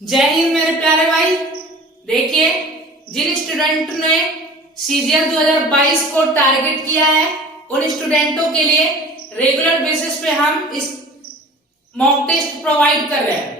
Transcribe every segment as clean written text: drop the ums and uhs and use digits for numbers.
जय हिंद मेरे प्यारे भाई। देखिए, जिन स्टूडेंट ने सीजीएल 2022 को टारगेट किया है उन स्टूडेंटों के लिए रेगुलर बेसिस पे हम इस मॉक टेस्ट प्रोवाइड कर रहे हैं।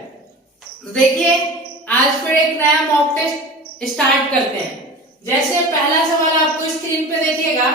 तो देखिए, आज फिर एक नया मॉक टेस्ट स्टार्ट करते हैं। जैसे पहला सवाल आपको स्क्रीन पे देखिएगा,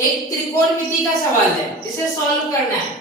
एक त्रिकोणमिति का सवाल है, इसे सॉल्व करना है।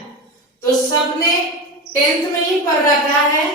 तो सबने 10th में ही पढ़ रखा है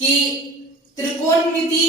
कि त्रिकोणमिति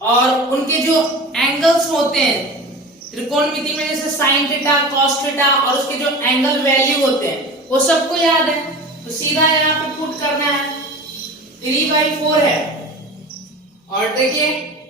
और उनके जो एंगल्स होते हैं त्रिकोणमिति में, जैसे साइन थीटा, कॉस थीटा और उसके जो एंगल वैल्यू होते हैं वो सबको याद है। तो सीधा यहाँ पे पुट करना है, 3/4 है और देखिए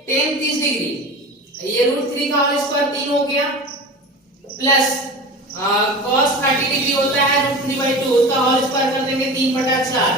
tan 30 डिग्री, ये √3 का होल स्क्वायर 3 हो गया, प्लस cos 30 डिग्री होता है √3/2, उसका होल स्क्वायर कर देंगे 3/4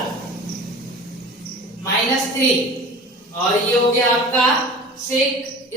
-3, और ये हो गया आपका sec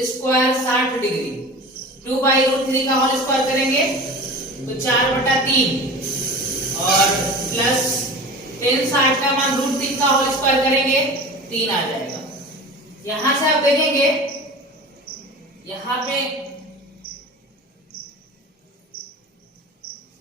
स्क्वायर 60 डिग्री, 2/√3 का होल स्क्वायर करेंगे तो 4/3 और प्लस tan 60 का मान √3 का होल स्क्वायर करेंगे 3 आ जाएगा। यहां से आप देखेंगे, यहां पे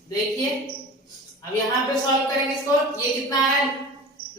देखिए, अब यहां पे सॉल्व करेंगे इसको। ये कितना है,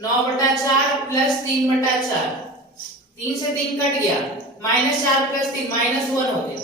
9/4 प्लस 3/4, 3 से 3 कट गया, -4 प्लस 3 -1 हो गया,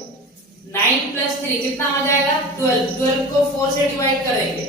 9 प्लस 3 कितना हो जाएगा 12, 12 को 4 से डिवाइड करेंगे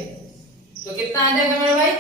तो कितना आ जाएगा मेरे भाई,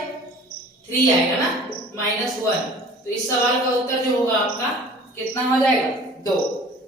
3 आएगा ना, -1। तो इस सवाल का उत्तर जो होगा आपका कितना हो जाएगा, 2।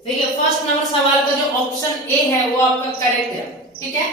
देखिए, फर्स्ट नंबर सवाल का जो ऑप्शन ए है वो आपका करेक्ट है। ठीक है,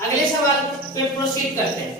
अगले सवाल पे प्रोसीड करते हैं।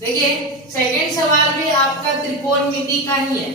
देखिए, सेकेंड सवाल भी आपका त्रिकोणमिति का ही है।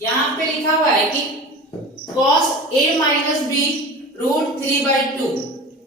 यहां पे लिखा हुआ है कि cos a minus b √3/2।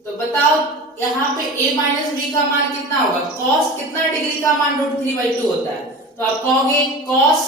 तो बताओ यहाँ पे a minus b का मान कितना होगा, cos कितना डिग्री का मान √3/2 होता है, तो आप कहोगे cos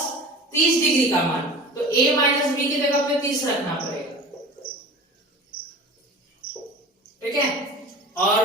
30 डिग्री का मान, तो a minus b की जगह पे 30 रखना पड़ेगा। ठीक है, और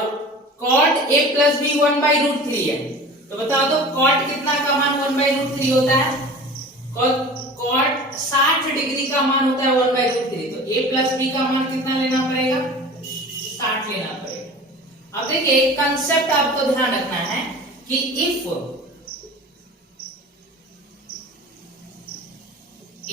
cot a plus b 1/√3 है, तो बताओ तो cot कितना का मान 1/√3 होता है, cot 60 डिग्री का मान होता है 1/√3, तो a plus b का मान कितना लेना पड़ेगा, 60 लेना पड़ेगा। अब देखिए, एक कंसेप्ट आपको ध्यान रखना है कि if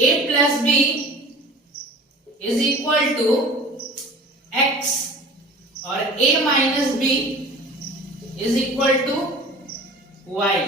a plus b is equal to x और a minus b is equal to y।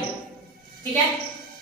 ठीक है,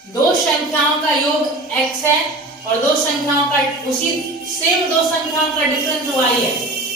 दो संख्याओं का योग x है और दो संख्याओं का उसी सेम दो संख्याओं का डिफरेंस y है।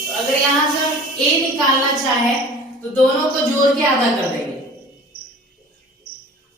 तो अगर यहां से हम a निकालना चाहे तो दोनों को जोड़ के आधा कर देंगे,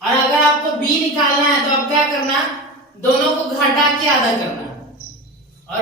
और अगर आपको b निकालना है तो आप क्या करना, दोनों को घटा के आधा करना, और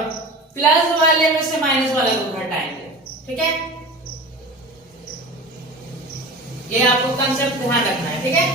प्लस वाले में से माइनस वाले को घटाएंगे। ठीक है, ये आपको कंसेप्ट ध्यान रखना है। ठीक है,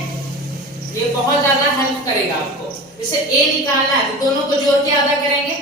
ये बहुत ज्यादा हेल्प करेगा आपको। जैसे a निकालना है तो दोनों को जोड़ के आधा करेंगे,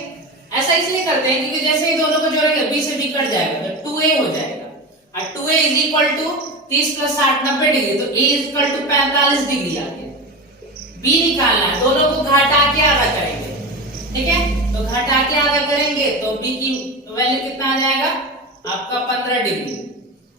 ऐसा इसलिए करते हैं क्योंकि जैसे ही दोनों को जोड़ेंगे b से b कट जाएगा तो 2a हो जाएगा, और 2a is equal to 30 plus 60 90 degree, तो a is equal to 45 degree आ गया। b निकालना है, दोनों को घटा के आधा करेंगे। ठीक है, तो घटा के आधा करेंगे तो b की वैल्यू कितना आ जाएगा आपका 15 डिग्री।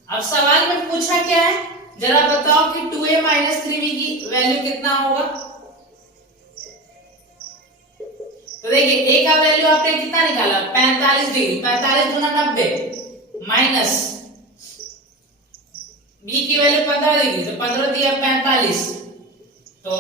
अब सवाल में पूछा क्या है, जरा बताओ कि 2a - 3b की वैल्यू कितना होगा। तो देखिए, a का वैल्यू आपने कितना निकाला, 45 डिग्री, 45 गुना 90 माइनस b की वैल्यू 15 डिग्री, तो 15 दिया 45, तो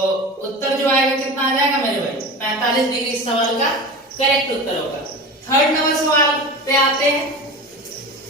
उत्तर जो आएगा कितना आ जाएगा मेरे भाई, 45 डिग्री इस सवाल का करेक्ट उत्तर होगा। थर्ड नंबर सवाल पे आते हैं।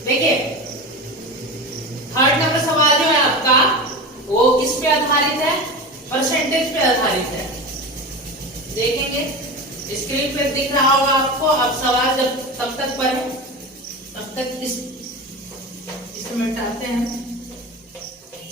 देखिए, थर्ड नंबर सवाल जो है आपका वो किस पे आधारित है, परसेंटेज पे आधारित है। देखेंगे, स्क्रीन पे दिख रहा होगा आपको। अब सवाल जब तब तक पढ़े तब तक इसको मिटाते हैं,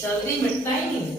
जल्दी मिटता ही नहीं।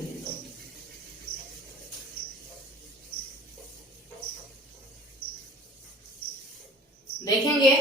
देखेंगे,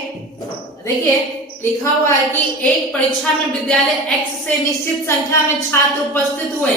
देखिए लिखा हुआ है कि एक परीक्षा में विद्यालय X से निश्चित संख्या में छात्र उपस्थित हुए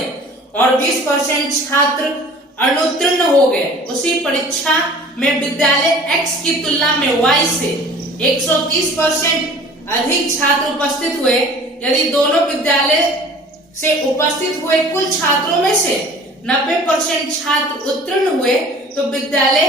और 20% छात्र अनुत्तीर्ण हो गए, उसी परीक्षा में विद्यालय X की तुलना में Y से 130% अधिक छात्र उपस्थित हुए। यदि दोनों विद्यालय से उपस्थित हुए कुल छात्रों में से 90% छात्र उत्तीर्ण हुए तो विद्यालय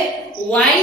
Y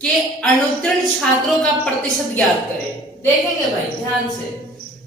के अनुत्तीर्ण छात्रों का प्रतिशत ज्ञात करें। देखेंगे भाई ध्यान से,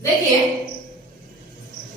देखिए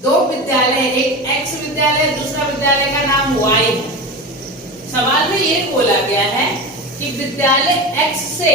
दो विद्यालय, एक X विद्यालय, दूसरा विद्यालय का नाम Y है। सवाल में ये बोला गया है कि विद्यालय X से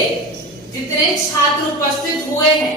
जितने छात्र उपस्थित हुए हैं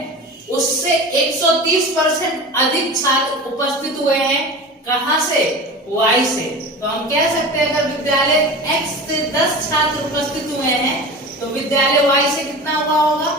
उससे 130% अधिक छात्र उपस्थित हुए हैं। कहां से? Y से। तो हम कह सकते हैं अगर विद्यालय X से 10 छात्र उपस्थित हुए हैं तो विद्यालय Y से कितना हुआ होगा?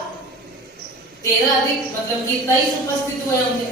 13 अधिक, मतलब कि 23 उपस्थित हुए होंगे।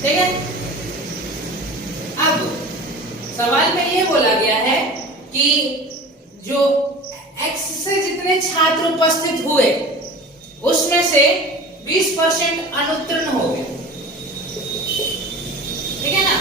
ठीक है। अब सवाल में ये बोला गया है कि जो X से जितने छात्र उपस्थित हुए उसमें से 20% अनुत्तीर्ण हो गए। ठीक है ना।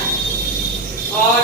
और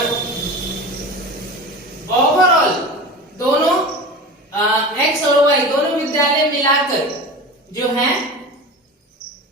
ओवरऑल दोनों X और Y दोनों विद्यालय मिलाकर जो है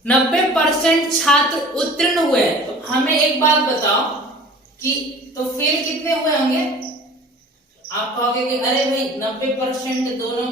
90% छात्र उत्तीर्ण हुए। तो हमें एक बात बताओ कि तो फेल कितने हुए होंगे? आप कहोगे कि अरे भाई 90% दोनों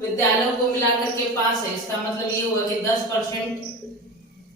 विद्यालयों को मिलाकर के पास है, इसका मतलब ये हुआ कि 10%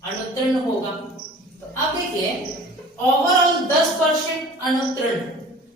अनुत्तीर्ण होगा। तो अब देखिए ओवरऑल 10% अनुत्तीर्ण,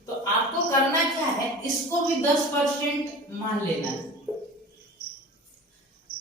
तो आपको करना क्या है, इसको भी 10% मान लेना है।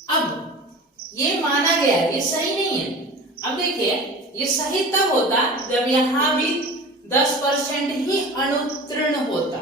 अब ये माना गया है, ये सही नहीं है। अब देखिए ये सही तब होता जब यहां भी 10% ही अनुत्तीर्ण होता,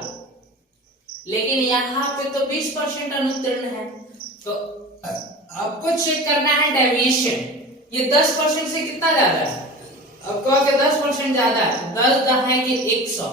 लेकिन यहाँ पे तो 20% अनुत्तीर्ण है। तो आपको चेक करना है डेविएशन। ये 10% से कितना ज्यादा है? अब कहो कि 10% ज्यादा है, 10 दहाई के 100,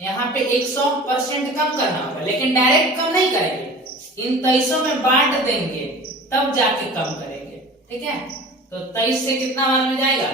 यहाँ पे 100% कम करना होगा, लेकिन डायरेक्ट कम नहीं करेंगे, इन 2300 में बांट देंगे तब जाके कम करेंगे। ठीक है। तो 23 से कितना बार में जाएगा?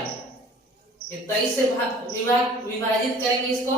ये 23 से विभाजित करेंगे इसको,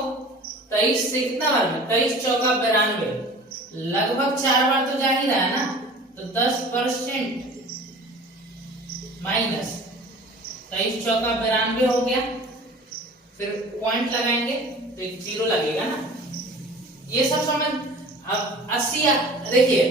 23 से कितना बार में? 23 चौका 92, लगभग 4 बार तो जा ही रहा है ना। तो 10% माइनस 23 चौका 92 हो गया, फिर पॉइंट लगाएंगे तो एक 0 लगेगा ना। ये सब समझ। अब 80 देखिए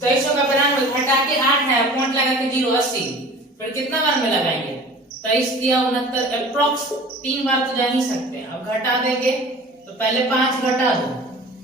23 चौका 92 घटा के 8 है, पॉइंट लगा के 0, 80, फिर कितना बार में लगाएंगे? 23 दिया 69, अप्रोक्स 3 बार तो जा ही सकते हैं। अब घटा देंगे तो पहले 5 घटा दो,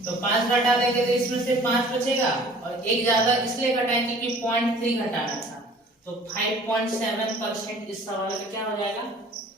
तो 5 घटा देंगे तो इसमें से 5 बचेगा, और एक ज्यादा इसलिए घटाएंगे कि 0.3 घटाना था। तो 5.7% इस सवाल का क्या हो जाएगा?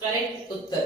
करेक्ट उत्तर।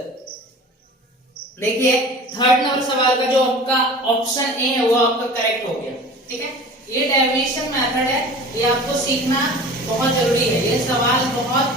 देखिए थर्ड नंबर सवाल का जो आपका ऑप्शन ए है वो आपका करेक्ट हो गया। ठीक है। ये डेविएशन मेथड है, ये आपको सीखना बहुत जरूरी है। ये सवाल बहुत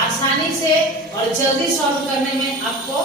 आसानी से और जल्दी सॉल्व करने में आपको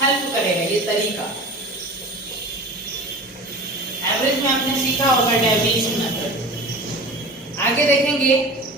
हेल्प करेगा ये तरीका। एवरेज में आपने सीखा होगा डेविएशन मेथड। आगे देखेंगे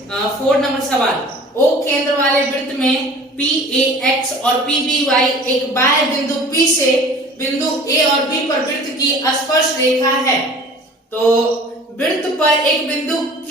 4 नंबर सवाल। ओ केंद्र वाले वृत्त में PAX और PBY एक बाह्य बिंदु P से बिंदु A और B पर वृत्त की स्पर्श रेखा है। तो वृत्त पर एक बिंदु Q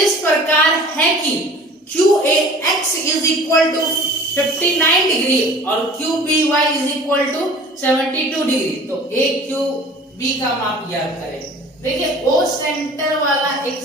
इस प्रकार है कि QAX is equal to 59 degree और QBY is equal to 72 degree. तो AQB का माप ज्ञात करें। देखिए O सेंटर वाला एक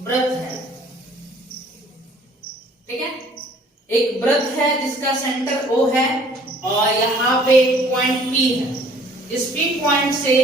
वृत्त है। ठीक है। एक वृत्त है जिसका सेंटर O है और यहाँ पे एक पॉइंट P है। इस P पॉइंट से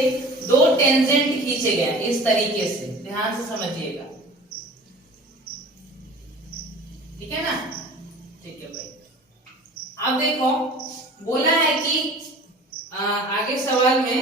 2 टेंजेंट खींचे गए इस तरीके से, ध्यान से समझिएगा। ठीक है ना। ठीक है भाई। अब देखो बोला है कि आगे सवाल में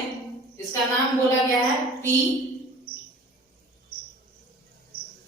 इसका नाम बोला गया है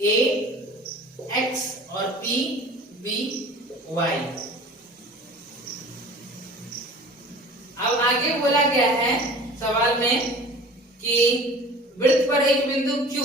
PAX और PBY। अब आगे बोला गया है सवाल में कि वृत्त पर एक बिंदु Q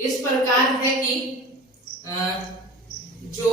इस प्रकार है कि जो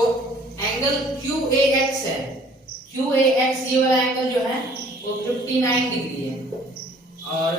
एंगल QAX है, QAX ये वाला एंगल जो है वो 59 डिग्री है। और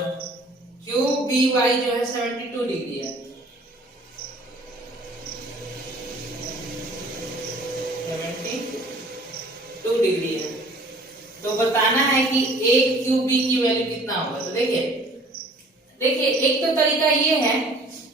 क्यू बी वाई जो है 72 डिग्री है। 72 डिग्री है। तो बताना है कि ए क्यू बी की वैल्यू कितना होगा। तो देखिए एक तो तरीका ये है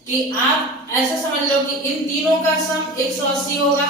कि आप ऐसा समझ लो कि इन तीनों का सम 180 होगा,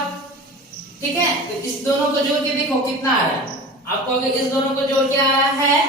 ठीक है। तो इस दोनों को जोड़ के देखो कितना आ रहा है। आपको अगर इस दोनों को जोड़ के आ रहा है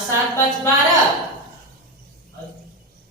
7 5 12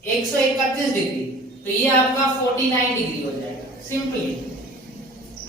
131 डिग्री, तो ये आपका 49 डिग्री हो जाएगा सिंपली।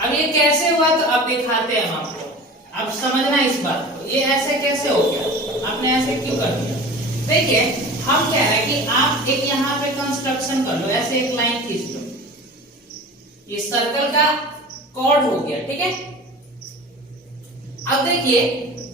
अब ये कैसे हुआ तो अब दिखाते हैं हम आपको। अब समझना इस बात को, ये ऐसे कैसे हो गया, आपने ऐसे क्यों कर दिया। देखिए हम कह रहे हैं कि आप एक यहाँ पे कंस्ट्रक्शन कर लो, ऐसे एक लाइन खींच लो, ये सर्कल का कॉर्ड हो गया, ठीक है। अब देखिए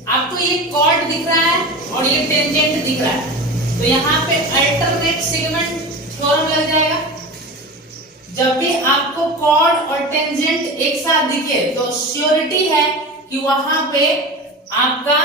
आपको ये कॉर्ड दिख रहा है और ये टेंजेंट दिख रहा है, तो यहाँ पे अल्टरनेट सेगमेंट थ्योरम लग जाएगा। जब भी आपको कॉर्ड और टेंजेंट एक साथ दिखे तो श्योरिटी है कि वहां पे आपका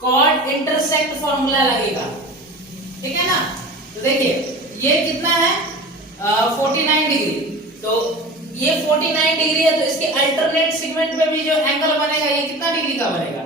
कॉर्ड इंटरसेक्ट फॉर्मूला लगेगा, ठीक है ना। तो देखिए ये कितना है 49 डिग्री, तो ये 49 डिग्री है, तो इसके अल्टरनेट सेगमेंट पे भी जो एंगल बनेगा ये कितना डिग्री का बनेगा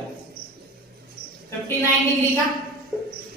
59 डिग्री का।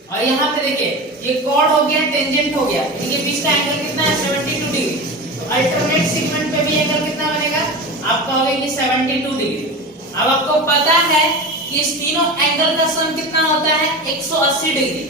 और यहाँ पे देखिए ये कॉर्ड हो गया, टेंजेंट हो गया, ये बीच का एंगल कितना है 72 डिग्री। तो अल्टरनेट सेगमेंट पे भी एंगल कितना बनेगा आपका हो गया कि 72 डिग्री। अब आपको पता है कि इस तीनों एंगल का सम कितना होता है 180 डिग्री।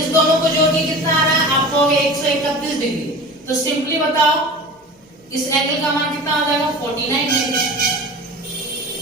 इस दोनों को जोड़ के कितना आ रहा है आपको हो गया 131 डिग्री। तो सिंपली बताओ इस एंगल का मान कितना हो जाएगा 49 डिग्री।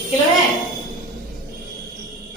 क्लियर है,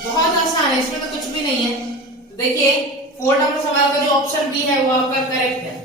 बहुत आसान है, इसमें तो कुछ भी नहीं है। देखिए 4 नंबर सवाल का जो ऑप्शन बी है वो आपका करेक्ट है।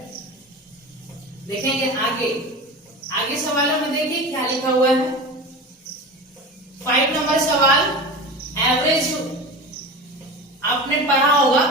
देखेंगे आगे सवालों में देखिए क्या लिखा हुआ है। 5 नंबर सवाल एवरेज आपने पढ़ा होगा,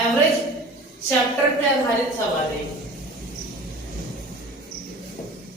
एवरेज चैप्टर पे आधारित सवाल है।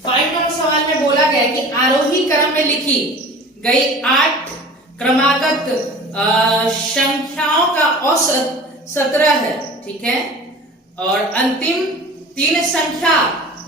5 नंबर सवाल में बोला गया कि आरोही क्रम में लिखी गई 8 क्रमागत संख्याओं का औसत 17 है, ठीक है। और अंतिम 3 संख्या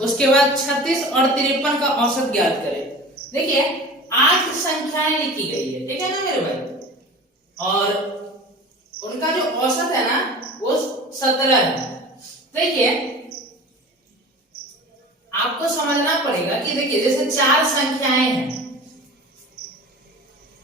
उसके बाद 36 और 53 का औसत ज्ञात करें। देखिए 8 संख्याएं लिखी गई है, ठीक है ना मेरे भाई, और उनका जो औसत है ना वो 17 है। देखिए आपको समझना पड़ेगा कि देखिए जैसे 4 संख्याएं हैं,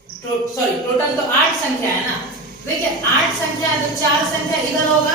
टोटल तो 8 संख्या है ना। देखिए 8 संख्या है तो 4 संख्या इधर होगा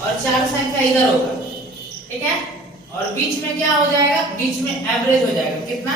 और 4 संख्या इधर होगा, ठीक है। और बीच में क्या हो जाएगा, बीच में एवरेज हो जाएगा, कितना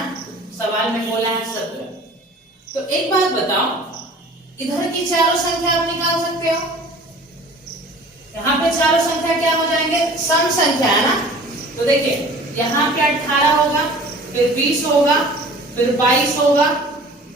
सवाल में बोला है 17। तो एक बात बताओ, इधर की चारों संख्या आप निकाल सकते हो, यहाँ पे चारों संख्या क्या हो जाएंगे सम संख्या है ना। तो देखिए यहाँ पे 18 होगा, फिर 20 होगा, फिर 22 होगा,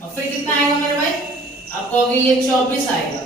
और फिर कितना आएगा मेरे भाई आप कहोगे ये 24 आएगा।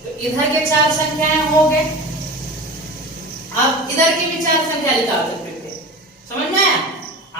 तो इधर के 4 संख्याएं हो गए, आप इधर की भी 4 संख्या निकाल सकते थे, समझ में आया।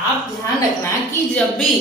आप ध्यान रखना कि जब भी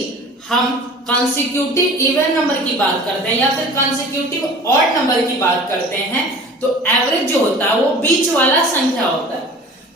हम कंसेक्यूटिव इवन नंबर की बात करते हैं या फिर कंसेक्यूटिव ऑड नंबर की बात करते हैं तो एवरेज जो होता है वो बीच वाला संख्या होता है।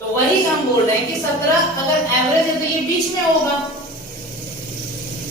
तो वही हम बोल रहे हैं कि 17 अगर एवरेज है तो ये बीच में होगा।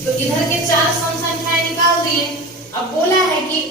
तो इधर के 4 सम संख्याएं निकाल दिए। अब बोला है कि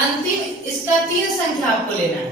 अंतिम इसका 3 संख्या आपको लेना है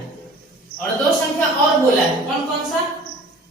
और 2 संख्या और बोला है, कौन कौन सा,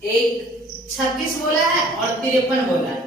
एक 36 बोला है और 53 बोला है,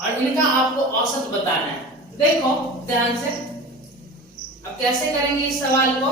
और इनका आपको औसत बताना है। देखो ध्यान से, अब कैसे करेंगे इस सवाल को।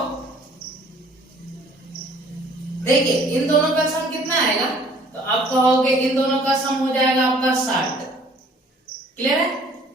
देखिए इन दोनों का सम कितना आएगा, तो आप कहोगे इन दोनों का सम हो जाएगा आपका 60। क्लियर है।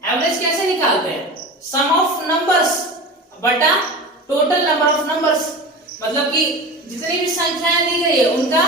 एवरेज कैसे निकालते हैं, सम ऑफ नंबर्स बटा टोटल नंबर ऑफ नंबर्स, मतलब कि जितनी भी संख्याएं दी गई है उनका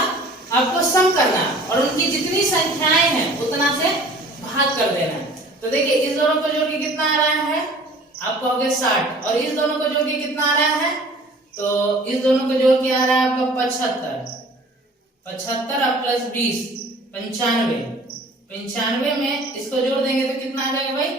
आपको सम करना है और उनकी जितनी संख्याएं हैं उतना से भाग कर देना है। तो देखिए इस दोनों को जोड़ के कितना आ रहा है आप कहोगे 60, और इस दोनों को जोड़ के कितना आ रहा है, तो इस दोनों को जोड़ के आ रहा है आपका 75 और प्लस 20 95 में इसको जोड़ देंगे तो कितना आ जाएगा भाई,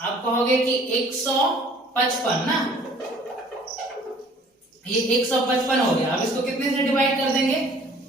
आप कहोगे कि 155 ना, ये 155 हो गया। अब इसको कितने से डिवाइड कर देंगे?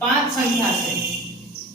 5 संख्या से।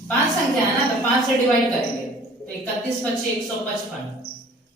5 संख्या है ना, तो 5 से डिवाइड करेंगे तो 31 25 155।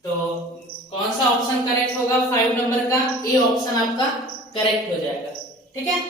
तो कौन सा ऑप्शन करेक्ट होगा? 5 नंबर का ए ऑप्शन आपका करेक्ट हो जाएगा। ठीक है,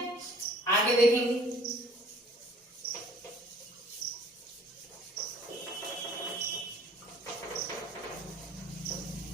आगे देखेंगे।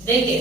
देखिए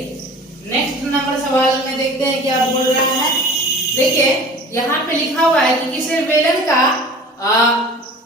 नेक्स्ट नंबर सवाल में देखते हैं क्या बोल रहा है। देखिए यहाँ पे लिखा हुआ है कि किसी बेलन का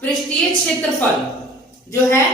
पृष्ठीय क्षेत्रफल जो है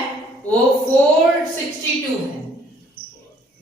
वो 462 है।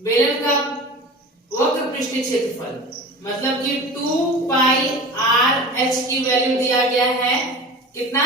बेलन का वक्र पृष्ठीय क्षेत्रफल मतलब कि 2 पाई आर एच की वैल्यू दिया गया है कितना?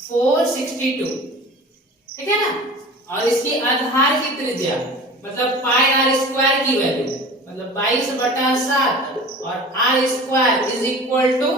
462। ठीक है ना, और इसकी आधार की त्रिज्या मतलब पाई आर स्क्वायर की वैल्यू मतलब 22/7 और r square is equal to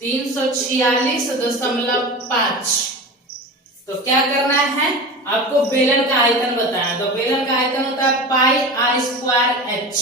346.5। तो क्या करना है आपको? बेलन का आयतन बताया, तो बेलन का आयतन होता है पाई आर स्क्वायर एच।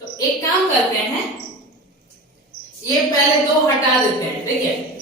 तो एक काम करते हैं, ये पहले 2 हटा देते हैं। देखिए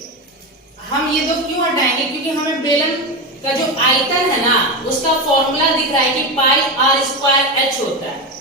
हम ये 2 क्यों हटाएंगे? क्योंकि हमें बेलन का जो आयतन है ना उसका फॉर्मूला दिख रहा है कि पाई आर स्क्वायर एच होता है।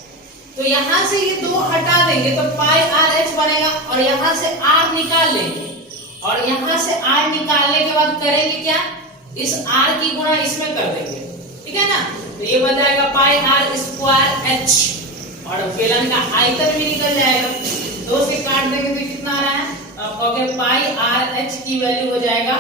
तो यहां से ये 2 हटा देंगे तो पाई आर एच बनेगा और यहां से आर निकाल लेंगे और यहां से आर निकालने के बाद करेंगे क्या? इस आर की गुणा इसमें कर देंगे। ठीक है ना, तो ये बन जाएगा पाई आर स्क्वायर एच और बेलन का आयतन भी निकल जाएगा। 2 से काट देंगे तो कितना आ रहा है? आपका पाई आर एच की वैल्यू हो जाएगा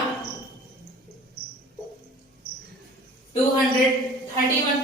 231।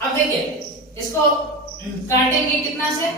अब देखिए इसको काटेंगे कितना से?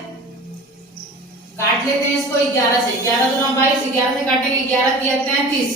काट लेते हैं इसको 11 से। 11 दूना 22, 11 से काटेंगे 11 तिया 33,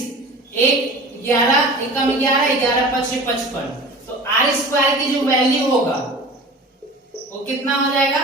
1 11 एकम 11, 11 5 55। तो आर स्क्वायर की जो वैल्यू होगा वो कितना हो जाएगा?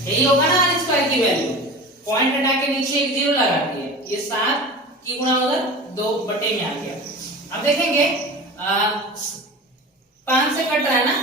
यही होगा ना आर स्क्वायर की वैल्यू। पॉइंट हटा के नीचे एक 0 लगा दिए, ये 7 की गुणा उधर 2 बटे में आ गया। अब देखेंगे 5 से कट रहा है ना,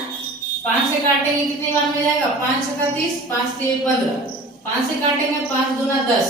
5 से काटेंगे कितनी बार मिल जाएगा? 5 छक्का 30, 5 3 15। 5 से काटेंगे 5 दूना 10।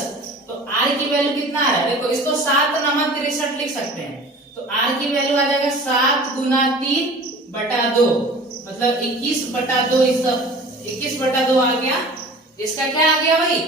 तो आर की वैल्यू कितना आ रहा है? देखो इसको 7 नमक 63 लिख सकते हैं। तो आर की वैल्यू आ जाएगा 7 गुना 3/2 मतलब 21/2। 21/2 आ गया। इसका क्या आ गया भाई?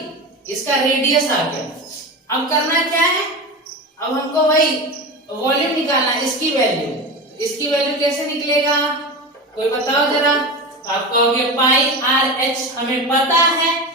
इसका रेडियस आ गया। अब करना क्या है? अब हमको भाई वॉल्यूम निकालना है, इसकी वैल्यू। इसकी वैल्यू कैसे निकलेगा कोई बताओ जरा? आप कहोगे पाई आर एच हमें पता है,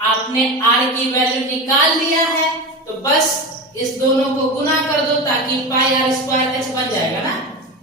आपने आर की वैल्यू निकाल लिया है, तो बस इस दोनों को गुना कर दो ताकि पाई आर स्क्वायर एच बन जाएगा ना।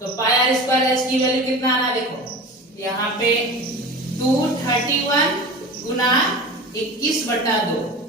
तो पाई आर स्क्वायर एच की वैल्यू कितना आना? देखो यहाँ पे 231 गुना 21/2।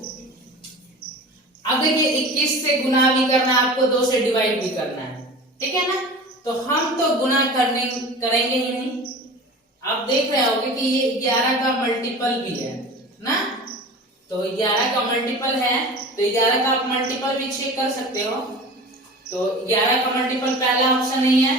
अब देखिए 21 से गुना भी करना है आपको, 2 से डिवाइड भी करना है। ठीक है ना, तो हम तो गुना करेंगे ही नहीं। आप देख रहे होगे कि ये 11 का मल्टीपल भी है ना, तो 11 का मल्टीपल है, तो 11 का आप मल्टीपल भी चेक कर सकते हो। तो 11 का मल्टीपल पहला ऑप्शन नहीं है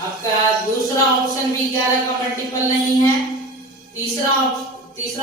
आपका, दूसरा ऑप्शन भी 11 का मल्टीपल नहीं है, तीसरा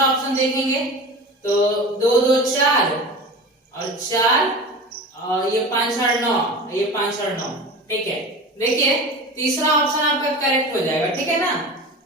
ऑप्शन देखेंगे तो 2 2 4 और 4 और ये 5 और 9, ये 5 और 9। ठीक है, देखिए तीसरा ऑप्शन आपका करेक्ट हो जाएगा। ठीक है ना,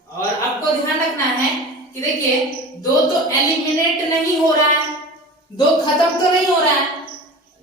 और आपको ध्यान रखना है कि देखिए 2 तो एलिमिनेट नहीं हो रहा है, 2 खत्म तो नहीं हो रहा है।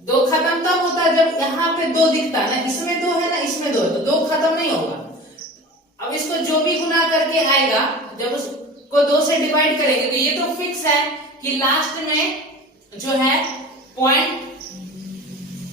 2 खत्म तब होता है जब यहाँ पे 2 दिखता है ना, इसमें 2 है ना, इसमें 2 है, तो 2 खत्म नहीं होगा। अब इसको जो भी गुना करके आएगा, जब उसको 2 से डिवाइड करेंगे तो ये तो फिक्स है कि लास्ट में जो है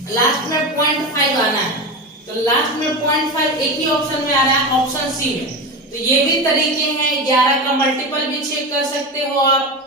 लास्ट में 0.5 आना है। तो लास्ट में 0.5 एक ही ऑप्शन में आ रहा है, ऑप्शन सी में। तो ये भी तरीके हैं, 11 का मल्टीपल भी चेक कर सकते हो आप।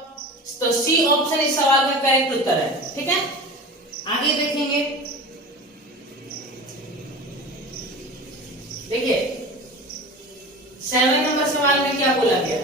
तो सी ऑप्शन इस सवाल का करेक्ट उत्तर है। ठीक है, आगे देखेंगे। देखिए 7 नंबर सवाल में क्या बोला गया?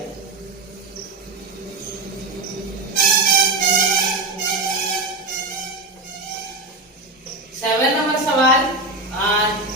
नंबर सवाल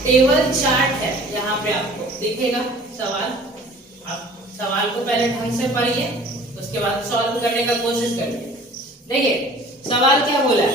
टेबल चार्ट है, यहाँ पे आपको दिखेगा सवाल। आप सवाल को पहले ढंग से पढ़िए, उसके बाद सॉल्व करने का कोशिश करेंगे। देखिए सवाल क्या बोला है,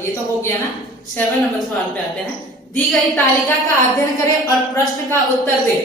ये तो हो गया ना। 7 नंबर सवाल पे आते हैं। दी गई तालिका का अध्ययन करें और प्रश्न का उत्तर दे।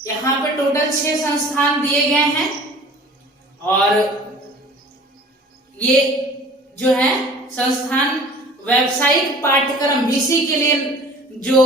यहाँ पे टोटल 6 संस्थान दिए गए हैं और ये जो है संस्थान व्यावसायिक पाठ्यक्रम बीसी के लिए जो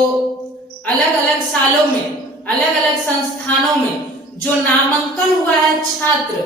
अलग अलग सालों में अलग अलग संस्थानों में जो नामांकन हुआ है छात्र,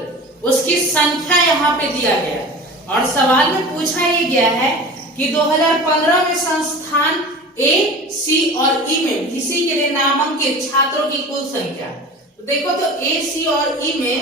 उसकी संख्या यहाँ पे दिया गया है। और सवाल में पूछा ये गया है कि 2015 में संस्थान ए, सी और ई में बीसी के लिए नामांकित छात्रों की कुल संख्या। तो देखो तो ए, सी और ई में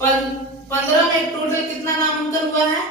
15 में टोटल कितना नामांकन हुआ है,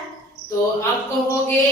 तो आप कहोगे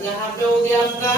यहाँ पे हो गया आपका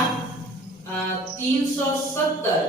370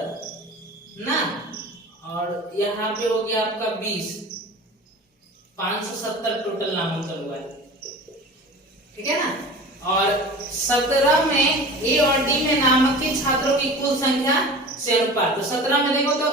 ना, और यहाँ पे हो गया आपका 20, 570 टोटल नामांकन हुआ है, ठीक है ना। और 17 में ए और डी में नामांकित छात्रों की कुल संख्या से अनुपात, तो 17 में देखो तो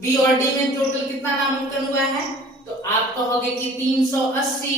बी और डी में टोटल कितना नामांकन हुआ है, तो आप कहोगे कि 380।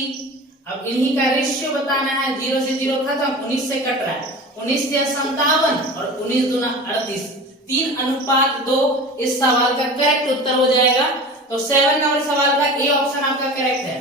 अब इन्हीं का रेशियो बताना है, 0 से 0 खत्म, 19 से कट रहा है, 19 से 57 और 19 दूना 38, 3:2 इस सवाल का करेक्ट उत्तर हो जाएगा। तो 7 नंबर सवाल का ए ऑप्शन आपका करेक्ट है।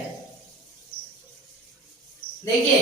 देखिए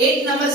8 नंबर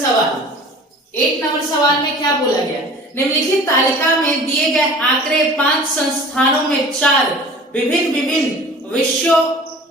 सवाल में क्या बोला गया, निम्नलिखित तालिका में दिए गए आंकड़े 5 संस्थानों में 4 विभिन्न विषयों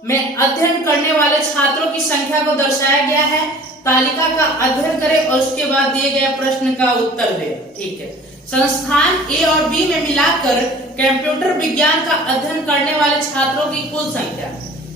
में अध्ययन करने वाले छात्रों की संख्या को दर्शाया गया है। तालिका का अध्ययन करें और उसके बाद दिए गए प्रश्न का उत्तर दें। ठीक है, संस्थान ए और बी में मिलाकर कंप्यूटर विज्ञान का अध्ययन करने वाले छात्रों की कुल संख्या।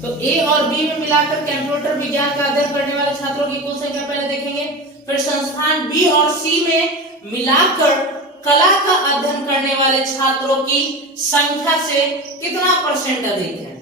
तो ए और बी में मिलाकर कंप्यूटर विज्ञान का अध्ययन करने वाले छात्रों की कुल संख्या पहले देखेंगे। फिर संस्थान बी और सी में मिलाकर कला का अध्ययन करने वाले छात्रों की संख्या से कितना परसेंट अधिक है।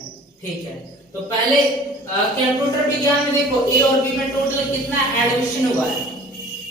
ठीक है, तो पहले कंप्यूटर विज्ञान में देखो ए और बी में टोटल कितना एडमिशन हुआ है।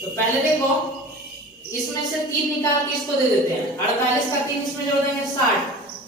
तो पहले देखो इसमें से 3 निकाल के इसको दे देते हैं, 48 का 3 इसमें जोड़ देंगे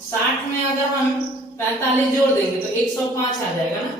60 में अगर हम 45 जोड़ देंगे तो 105 आ जाएगा ना,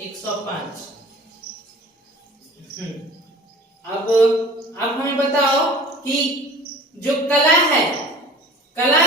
105। अब हमें बताओ कि जो कला है, कला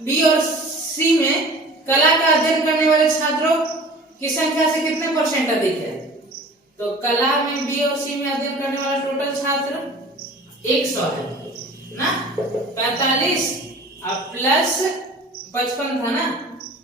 बी और सी में कला का अध्ययन करने वाले छात्रों की संख्या से कितने परसेंट अधिक है। तो कला में बी और सी में अध्ययन करने वाला टोटल छात्र 100 है ना, 45 प्लस 55 था ना,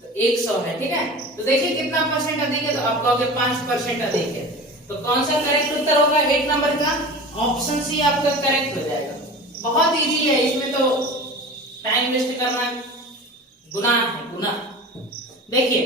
तो 100 है। ठीक है, तो देखिए कितना परसेंट अधिक है, तो आप कहोगे 5% अधिक है। तो कौन सा करेक्ट उत्तर होगा 8 नंबर का, ऑप्शन सी आपका करेक्ट हो जाएगा। बहुत इजी है, इसमें तो टाइम वेस्ट करना गुनाह है, गुनाह। देखिए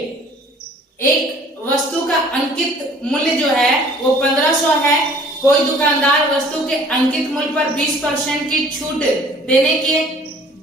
एक वस्तु का अंकित मूल्य जो है वो 1500 है। कोई दुकानदार वस्तु के अंकित मूल्य पर 20% की छूट देने के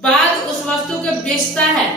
बाद उस वस्तु को बेचता है।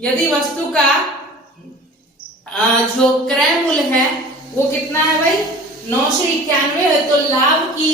यदि वस्तु का जो क्रय मूल्य है वो कितना है भाई, 991 है, तो लाभ की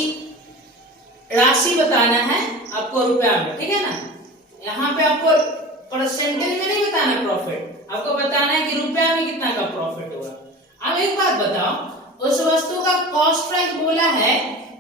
राशि बताना है आपको रुपया में। ठीक है ना, यहाँ पे आपको परसेंटेज में नहीं बताना प्रॉफिट, आपको बताना है कि रुपया में कितना का प्रॉफिट होगा। अब एक बात बताओ, उस वस्तु का कॉस्ट प्राइस बोला है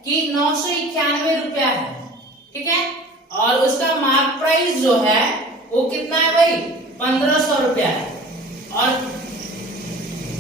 कि 991 रुपया है, ठीक है, और उसका मार्क प्राइस जो है वो कितना है भाई, 1500 रुपया है, और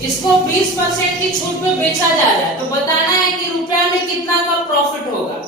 इसको 20% की छूट पे बेचा जा रहा है। तो बताना है कि रुपया में कितना का प्रॉफिट होगा।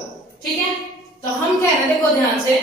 ठीक है, तो हम कह रहे हैं, देखो ध्यान से,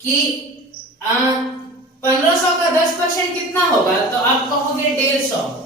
कि 1500 का 10% कितना होगा, तो आप कहोगे 150।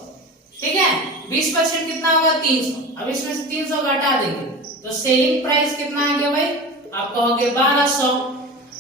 ठीक है, 20% कितना होगा 300। अब इसमें से 300 का हटा देंगे तो सेलिंग प्राइस कितना आ गया भाई, आप कहोगे 1200।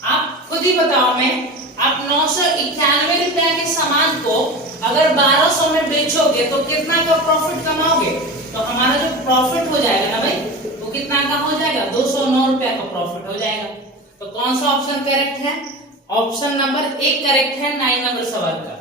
आप खुद ही बताओ, मैं आप 991 रुपया के सामान को अगर 1200 में बेचोगे तो कितना का प्रॉफिट कमाओगे। तो हमारा जो प्रॉफिट हो जाएगा ना भाई, वो कितना का हो जाएगा, 209 रुपया का प्रॉफिट हो जाएगा। तो कौन सा ऑप्शन करेक्ट है, ऑप्शन नंबर 1 करेक्ट है 9 नंबर सवाल का।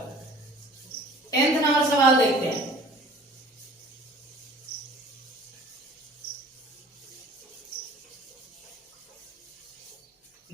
10th नंबर सवाल देखते हैं।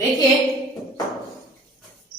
देखिए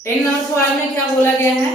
10 नंबर सवाल में क्या बोला गया है,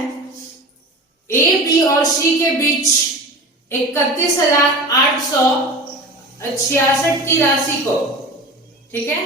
ए बी और सी के बीच 31,866 की राशि को, ठीक है,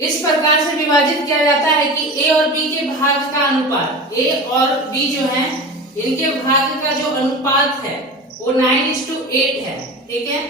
इस प्रकार से विभाजित किया जाता है कि ए और बी के भाग का अनुपात, ए और बी जो है इनके भाग का जो अनुपात है वो 9:8 है, ठीक है।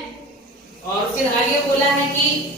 और फिर आगे बोला है कि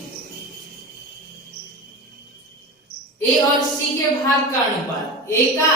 ए और सी के भाग का अनुपात, ए का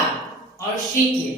और सी के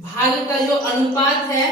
भाग का जो अनुपात है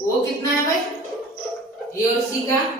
वो कितना है भाई, ए और सी का है,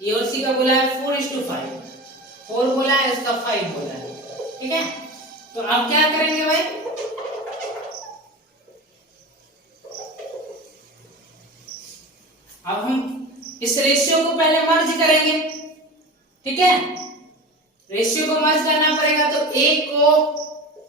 ए और सी का बोला है 4:5, 4 बोला है, इसका 5 बोला है, ठीक है। तो अब क्या करेंगे भाई, अब हम इस रेशियो को पहले मर्ज करेंगे, ठीक है। रेशियो को मर्ज करना पड़ेगा तो ए को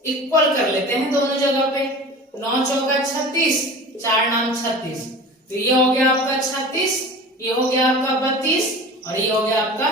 इक्वल कर लेते हैं दोनों जगह पे, 9 चौका 36, 4 नाम 36, तो ये हो गया आपका 36, ये हो गया आपका 32 और ये हो गया आपका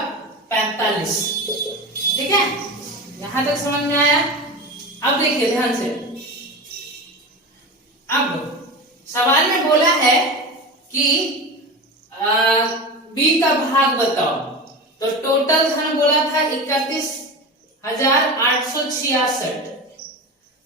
45, ठीक है। यहां तक समझ में आया। अब देखिए ध्यान से, अब सवाल में बोला है कि बी का भाग बताओ, तो टोटल धन बोला था 31,866।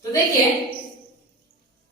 तो देखिए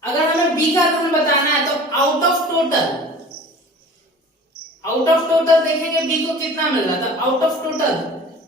अगर हमें बी का धन बताना है तो आउट ऑफ टोटल देखेंगे बी को कितना मिल रहा था, आउट ऑफ टोटल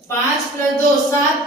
5 + 2 7,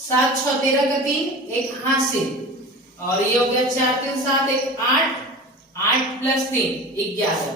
7 6 13 का 3, एक हासिल, और ये हो गया 4 3 7 1 8, 8 + 3 11,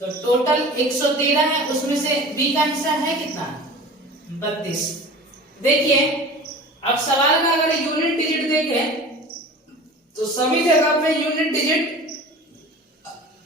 तो टोटल 113 है, उसमें से बी का हिस्सा है कितना, 32। देखिए अब सवाल का अगर यूनिट डिजिट देखें तो सभी जगह पे यूनिट डिजिट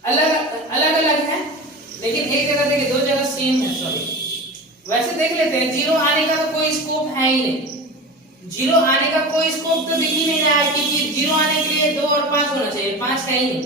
अलग अलग है, लेकिन एक जगह देखिए, 2 जगह सेम है, सॉरी वैसे देख लेते हैं। 0 आने का तो कोई स्कोप है ही नहीं, 0 आने का कोई स्कोप तो दिख ही नहीं रहा है, क्योंकि 0 आने के लिए 2 और 5 होना चाहिए, 5 है ही नहीं।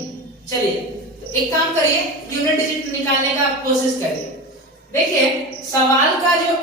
चलिए तो एक काम करिए, यूनिट डिजिट निकालने का कोशिश करिए। देखिए सवाल का जो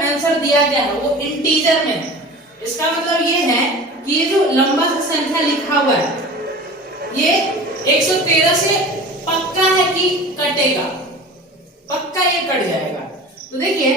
आंसर दिया गया है वो इंटीजर में है, इसका मतलब ये है कि ये जो लंबा संख्या लिखा हुआ है ये 113 से पक्का है कि कटेगा, पक्का ये कट जाएगा। तो देखिए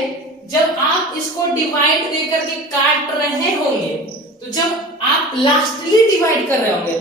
जब आप इसको डिवाइड देकर के काट रहे होंगे, तो जब आप लास्टली डिवाइड कर रहे होंगे,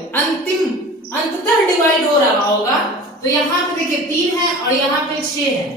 अंततः डिवाइड हो रहा होगा, तो यहाँ पे देखिए 3 है और यहाँ पे 6 है,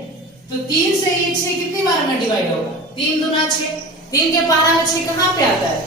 तो 3 से ये 6 कितनी बार में डिवाइड होगा, 3 दूना 6, 3 के पारा में 6 कहाँ पे आता है,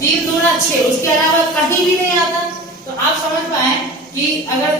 3 दूना 6, उसके अलावा कहीं भी नहीं आता। तो आप समझ पाए कि अगर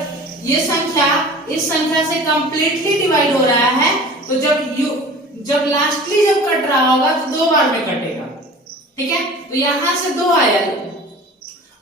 ये संख्या इस संख्या से कंप्लीटली डिवाइड हो रहा है, तो जब लास्टली जब कट रहा होगा तो 2 बार में कटेगा, ठीक है। तो यहां से 2 आया,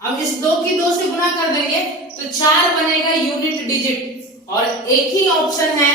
अब इस 2 की 2 से गुना कर देंगे तो 4 बनेगा यूनिट डिजिट, और एक ही ऑप्शन है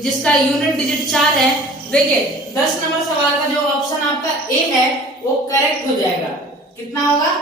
जिसका यूनिट डिजिट 4 है। देखिए 10 नंबर सवाल का जो ऑप्शन आपका ए है वो करेक्ट हो जाएगा, कितना होगा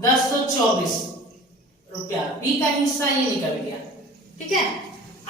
1024 रुपया, बी का हिस्सा ये निकल गया, ठीक है।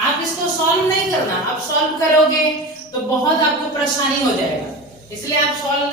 आप इसको सॉल्व नहीं करना, आप सॉल्व करोगे तो बहुत आपको परेशानी हो जाएगा, इसलिए आप सॉल्व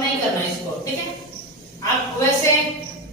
नहीं करना इसको, ठीक है। आप वैसे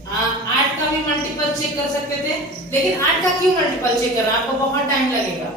8 का भी मल्टीपल चेक कर सकते थे, लेकिन 8 का क्यों मल्टीपल चेक करना, आपको बहुत टाइम लगेगा,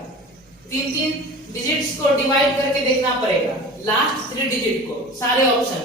3 डिजिट्स को डिवाइड करके देखना पड़ेगा, लास्ट 3 डिजिट को सारे ऑप्शन।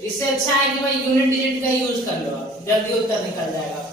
इससे अच्छा है कि भाई यूनिट डिजिट का यूज कर लो, जल्दी उत्तर निकल जाएगा।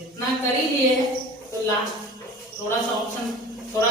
इतना कर ही लिए तो लास्ट थोड़ा सा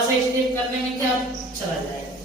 स्टेप करने में क्या चला जाएगा।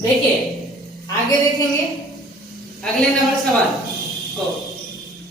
देखिए आगे देखेंगे अगले नंबर सवाल को।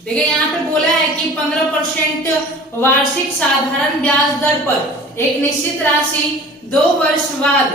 देखिए यहाँ पे बोला है कि 15% वार्षिक साधारण ब्याज दर पर एक निश्चित राशि 2 वर्ष बाद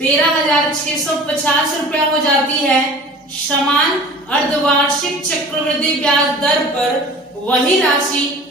13,650 रुपया हो जाती है। समान अर्धवार्षिक चक्रवृद्धि ब्याज दर पर वही राशि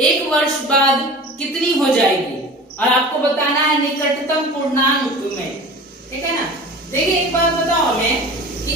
1 वर्ष बाद कितनी हो जाएगी, और आपको बताना है निकटतम पूर्णांक में, ठीक है ना। देखिए एक बात बताओ हमें कि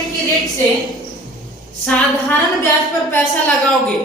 10% की रेट से साधारण ब्याज पर पैसा लगाओगे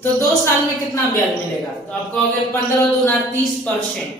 तो 2 साल में कितना ब्याज मिलेगा? तो आप कहोगे 15 दूना 30%।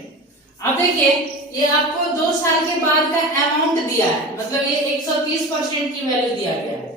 अब देखिए ये आपको 2 साल के बाद का अमाउंट दिया है, मतलब ये 130% की वैल्यू दिया गया है।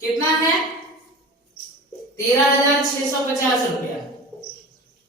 कितना है? 13,650 रुपया।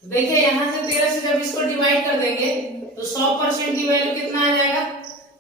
तो देखिए यहां से 13 से जब इसको डिवाइड कर देंगे तो 100% की वैल्यू कितना आ जाएगा?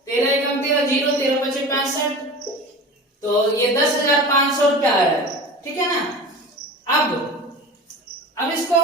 13 एकम 13 जीरो, 13 पचे 65, तो ये 10,500 रुपया आ रहा है। ठीक है ना? अब इसको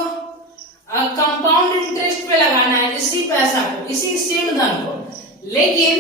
कंपाउंड इंटरेस्ट पे लगाना है, इसी पैसा को, इसी सेम धन को, लेकिन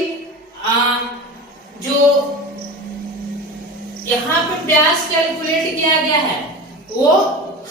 जो यहाँ पे ब्याज कैलकुलेट किया गया है वो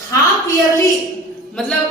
हाफ ईयरली, मतलब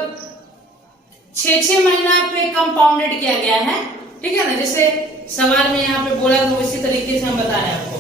6 महीना पे कंपाउंडेड किया गया है। ठीक है ना? जैसे सवाल में यहाँ पे बोला तो इसी तरीके से हम बता रहे हैं आपको।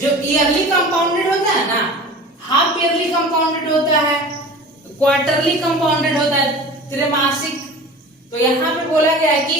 जो ईयरली कंपाउंडेड होता है ना, हाफ ईयरली कंपाउंडेड होता है, क्वार्टरली कंपाउंडेड होता है, त्रैमासिक। तो यहाँ पे बोला गया है कि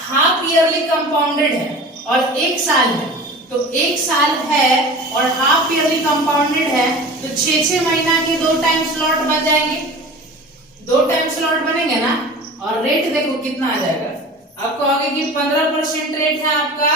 हाफ ईयरली कंपाउंडेड है और 1 साल है, तो 1 साल है और हाफ ईयरली कंपाउंडेड है, तो 6 महीना के 2 टाइम स्लॉट बन जाएंगे, 2 टाइम स्लॉट बनेंगे ना। और रेट देखो कितना आ जाएगा, आपको आगे कि 15% रेट है आपका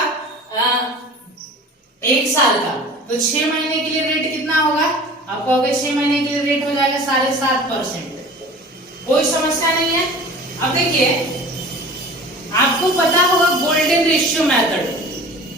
1 साल का, तो 6 महीने के लिए रेट कितना होगा? आपको आगे 6 महीने के लिए रेट हो जाएगा 7.5%। कोई समस्या नहीं है। अब देखिए आपको पता होगा golden ratio method,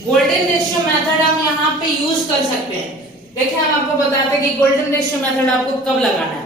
golden ratio method हम यहाँ पे यूज कर सकते हैं। देखिए हम आपको बताते हैं कि गोल्डन रेशियो मेथड आपको कब लगाना है।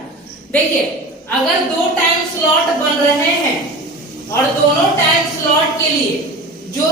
देखिए अगर 2 टाइम स्लॉट बन रहे हैं और दोनों टाइम स्लॉट के लिए जो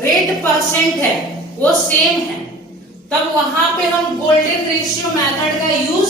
रेट परसेंट है वो सेम है, तब वहां पे हम गोल्डन रेशियो मेथड का यूज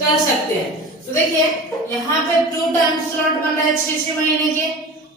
कर सकते हैं। तो देखिए यहाँ पे 2 टाइम स्लॉट बन रहा है 6 महीने के,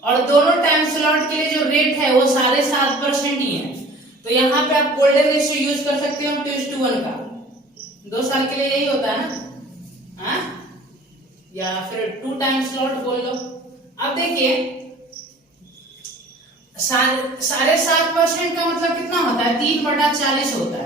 और दोनों टाइम स्लॉट के लिए जो रेट है वो 7.5% ही है। तो यहाँ पे आप गोल्डन रेशियो यूज कर सकते हो 2:1 का। 2 साल के लिए यही होता है ना, हाँ? या फिर 2 टाइम स्लॉट बोल लो। अब देखिए 7.5% का मतलब कितना होता है? 3/40 होता है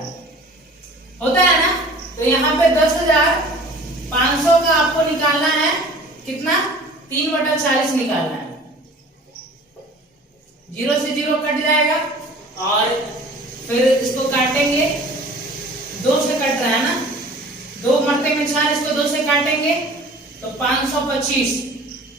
ना। तो यहाँ पे 10,500 का आपको निकालना है, कितना? 3/40 निकालना है। 0 से 0 कट जाएगा और फिर इसको काटेंगे, 2 से कट रहा है ना, 2 मरते में 4, इसको 2 से काटेंगे तो 525,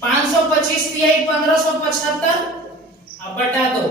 525 दिया 1575 अब बटा 2।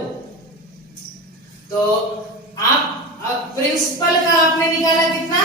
तो आप प्रिंसिपल का आपने निकाला कितना?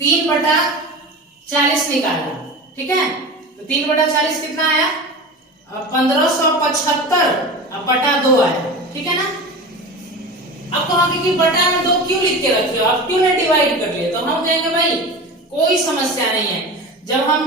3/40 निकाला। ठीक है? तो 3/40 कितना आया? 1575 अब बटा 2 आया। ठीक है ना? अब कहोगे कि बटा में 2 क्यों लिख के रखे हो, आप क्यों नहीं डिवाइड कर लिए? तो हम कहेंगे भाई कोई समस्या नहीं है, जब हम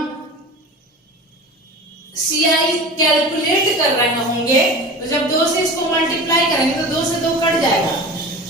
CI कैलकुलेट कर रहे होंगे तो जब 2 से इसको मल्टीप्लाई करेंगे तो 2 से 2 कट जाएगा,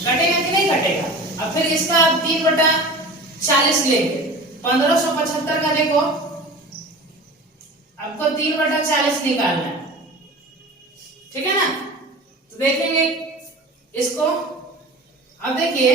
कटेगा कि नहीं कटेगा? अब फिर इसका 3/40 लेंगे, 1575 का देखो आपको 3/40 निकालना है। ठीक है ना? तो देखेंगे इसको। अब देखिए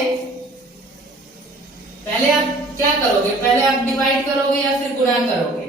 पहले आप क्या करोगे, पहले आप डिवाइड करोगे या फिर गुणा करोगे?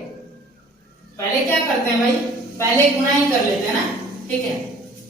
पहले क्या करते हैं भाई, पहले गुणा ही कर लेते हैं ना। ठीक है?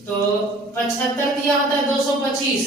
तो 75 दिया होता है 225,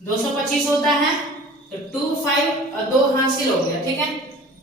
225 होता है तो 2 5 और 2 हासिल हो गया। ठीक है?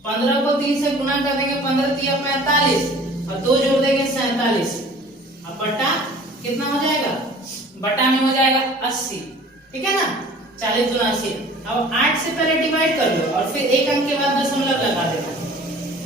15 को 3 से गुणा कर देंगे, 15 दिया 45 और 2 जोड़ देंगे 47। अब बटा कितना हो जाएगा? बटा में हो जाएगा 80। ठीक है ना? 40 गुना 80। अब 8 से पहले डिवाइड कर लो और फिर 1 अंक के बाद दशमलव लगा देना।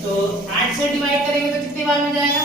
तो 8 से डिवाइड करेंगे तो कितनी बार में जाएगा?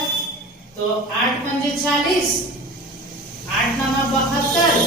तो 8 पंजे 40, 8 नामा 72,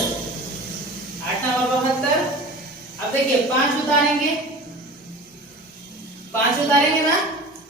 8 नामा 72। अब देखिए 5 उतारेंगे, 5 उतारेंगे ना,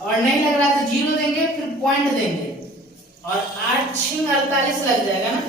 और नहीं लग रहा तो 0 देंगे, फिर पॉइंट देंगे और 8 6 48 लग जाएगा ना,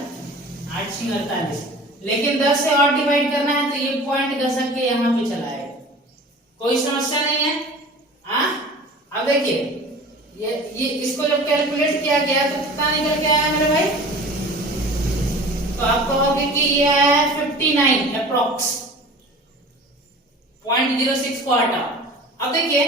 8 6 48। लेकिन 10 से और डिवाइड करना है तो ये पॉइंट घसक के यहाँ पे चला आएगा, कोई समस्या नहीं है। अब देखिए ये इसको जब कैलकुलेट किया गया तो कितना निकल के आया मेरे भाई? तो आप कहोगे कि ये आया है 59 अप्रोक्स 0.06 को हटा। अब देखिए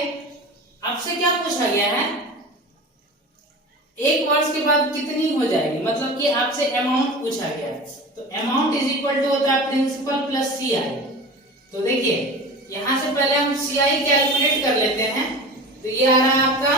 आपसे क्या पूछा गया है, एक वर्ष के बाद कितनी हो जाएगी, मतलब कि आपसे अमाउंट पूछा गया है। तो अमाउंट इज इक्वल टू होता है प्रिंसिपल प्लस सीआई। तो देखिए यहां से पहले हम सीआई कैलकुलेट कर लेते हैं। तो ये आ रहा है आपका,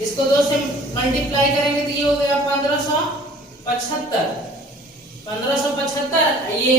इसको 2 से मल्टीप्लाई करेंगे तो ये हो गया 1575। 1575 ये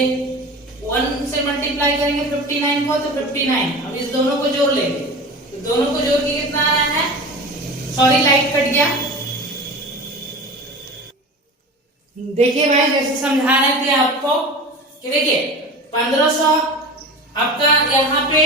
1 से मल्टीप्लाई करेंगे 59 को, तो 59। अब इस दोनों को जोड़ लेंगे, तो दोनों को जोड़ के कितना आ रहा है, सॉरी लाइट कट गया। देखिए भाई जैसे समझा रहे थे आपको कि देखिए 1500 आपका यहाँ पे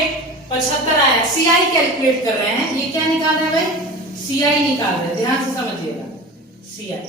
75 आया, सीआई कैलकुलेट कर रहे हैं। ये क्या निकाल रहे हैं भाई, सीआई निकाल रहे हैं, ध्यान से समझिएगा सीआई।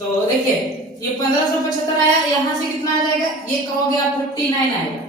तो देखिए ये 1575 आया, यहां से कितना आ जाएगा, ये कहोगे आप 59 आएगा।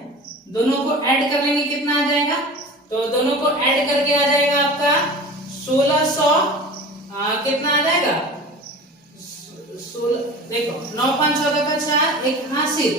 दोनों को ऐड कर लेंगे कितना आ जाएगा, तो दोनों को ऐड करके आ जाएगा आपका 1600 कितना आ जाएगा, 16 देखो 9 5 14 का 4 1 हासिल,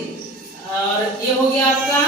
और ये हो गया आपका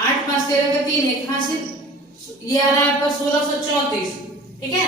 8 5 13 का 3 1 हासिल, ये आ रहा है आपका 1634। ठीक है,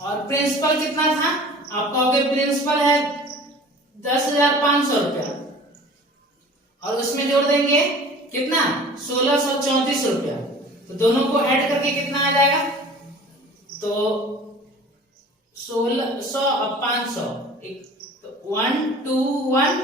और प्रिंसिपल कितना था, आपका हो गया प्रिंसिपल है 10,500 रुपया, और उसमें जोड़ देंगे कितना 1634 रुपया। तो दोनों को ऐड करके कितना आ जाएगा, तो 1600 और 500 1 2 1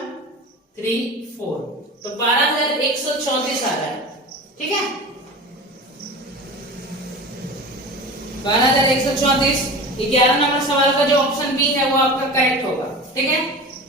3 4, तो 12,134 आ रहा है। ठीक है, 12,134। 11 नंबर सवाल का जो ऑप्शन बी है वो आपका करेक्ट होगा। ठीक है,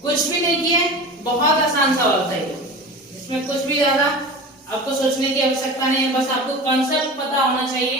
कुछ भी नहीं किए, बहुत आसान सवाल था ये, इसमें कुछ भी ज्यादा आपको सोचने की आवश्यकता नहीं है, बस आपको कॉन्सेप्ट पता होना चाहिए,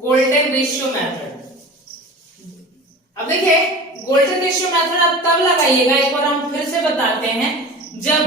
गोल्डन रेशियो मेथड। अब देखिए गोल्डन रेशियो मेथड आप तब लगाइएगा, एक बार हम फिर से बताते हैं, जब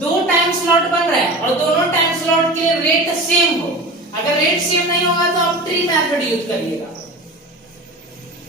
2 टाइम स्लॉट बन रहा है और दोनों टाइम स्लॉट के रेट सेम हो। अगर रेट सेम नहीं होगा तो आप ट्री मेथड यूज करिएगा।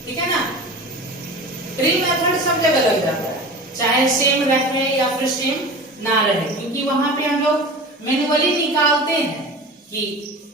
ठीक है ना, ट्री मेथड सब जगह लग जाता है, चाहे सेम रहे या फिर सेम ना रहे, क्योंकि वहां पे हम लोग मैन्युअली निकालते हैं कि,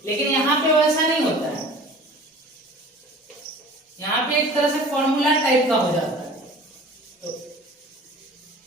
लेकिन यहाँ पे वैसा नहीं होता है, यहाँ पे एक तरह से फॉर्मूला टाइप का हो जाता है।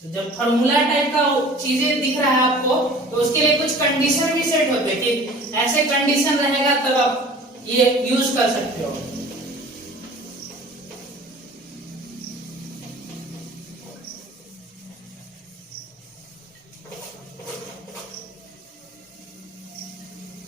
तो जब फॉर्मूला टाइप का चीजें दिख रहा है आपको, तो उसके लिए कुछ कंडीशन भी सेट होते हैं कि ऐसे कंडीशन रहेगा तब आप ये यूज कर सकते हो।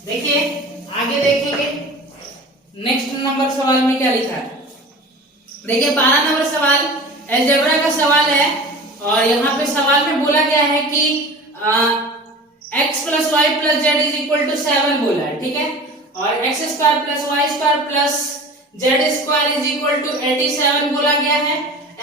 देखिए आगे देखेंगे नेक्स्ट नंबर सवाल में क्या लिखा है। देखिए 12 नंबर सवाल अलजेब्रा का सवाल है, और यहाँ पे सवाल में बोला गया है कि x plus y plus z is equal to 7 बोला है। ठीक है, और x square plus y square plus z square is equal to 87 बोला गया है।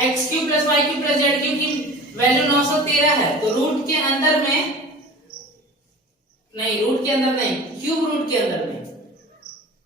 X cube plus y cube plus z cube की वैल्यू 913 है, तो रूट के अंदर में नहीं, रूट के अंदर नहीं, क्यूब रूट के अंदर में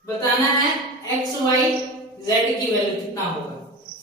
बताना है एक्स वाई जेड की वैल्यू कितना होगा।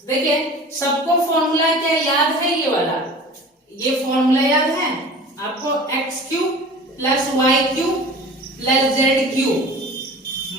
देखिए सबको फॉर्मूला क्या याद है, ये वाला, ये फॉर्मूला याद है आपको, x cube plus y cube plus z cube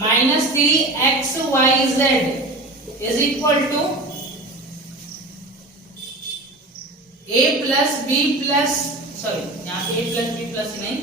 minus 3x y z is equal to a plus b plus, sorry यहाँ पे a प्लस बी प्लस नहीं,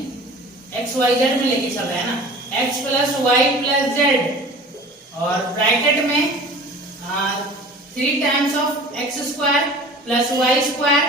एक्स वाई जेड में लेके चल रहा है ना, x plus y plus z, और ब्रैकेट में 3 times of x square plus y square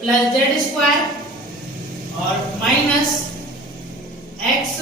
plus z square, और minus x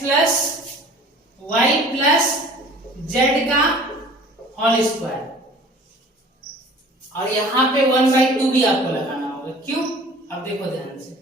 plus y plus z का होल स्क्वायर, और यहां पे 1/2 भी आपको लगाना होगा। क्यों, अब देखो ध्यान से,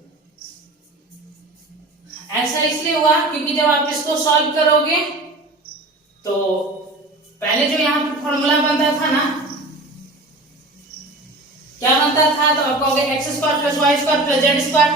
ऐसा इसलिए हुआ क्योंकि जब आप इसको सॉल्व करोगे तो पहले जो यहाँ पे फॉर्मूला बनता था ना, क्या बनता था, तो आपको x square plus y square plus z square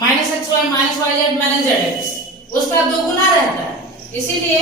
minus x y minus y z minus z x, उस पर 2 गुना रहता है, इसीलिए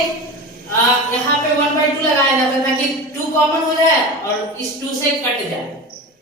यहाँ पे 1/2 लगाया जाता था कि 2 कॉमन हो जाए और इस 2 से कट जाए,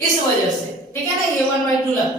इस वजह से। ठीक है ना, ये 1/2 लगता है।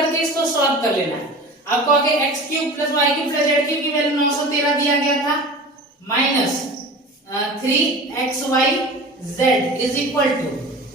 करके इसको सॉल्व कर लेना है। आपको आगे x cube plus y cube plus z cube की वैल्यू 913 दिया गया था, minus 3xy z is equal to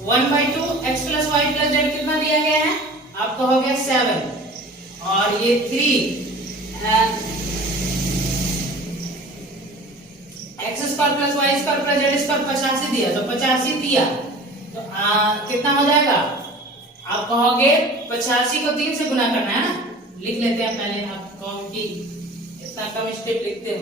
1/2 x plus y plus z कितना दिया गया है आपका हो गया 7 और ये 3 x square plus y square plus z square 85 दिया, तो 85 दिया तो कितना हो जाएगा आप कहोगे 85 को 3 से गुना करना है ना, लिख लेते हैं पहले आप कौन की इतना कम स्टेप लिखते हो।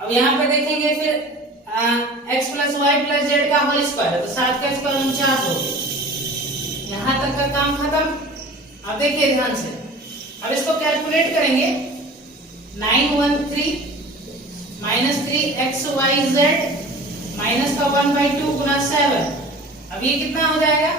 अब यहाँ पे देखेंगे फिर x plus y plus z का होल स्क्वायर है तो 7 का स्क्वायर 49 हो गया, यहाँ तक का काम खत्म। अब देखिए ध्यान से, अब इसको कैलकुलेट करेंगे 913 माइनस 3xyz माइनस का 1/2 गुना 7। अब ये कितना हो जाएगा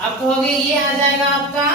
आप कहोगे ये आ जाएगा आपका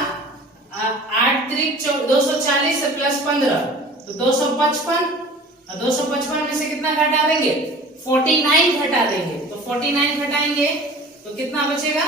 8 3 240 से प्लस 15 तो 255 और 255 में से कितना घटा देंगे 49 घटा देंगे, तो 49 घटाएंगे तो कितना बचेगा,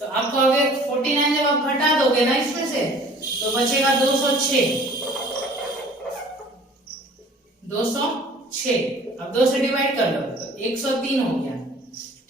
तो आप कहोगे 49 जब आप घटा दोगे ना इसमें से तो बचेगा 206। अब 2 से डिवाइड कर लो तो 103 हो गया,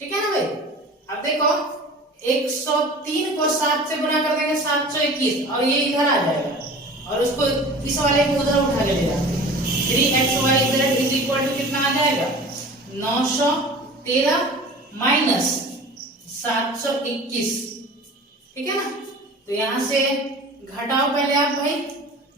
ठीक है ना भाई। अब देखो 103 को 7 से गुना कर देंगे 721 और ये इधर आ जाएगा और उसको इस वाले को उधर उठा के ले जाते 3xyz इज इक्वल टू कितना आ जाएगा 913 माइनस 721, ठीक है ना। तो यहाँ से घटाओ पहले आप भाई,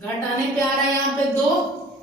घटाने पे आ रहा है यहाँ पे 2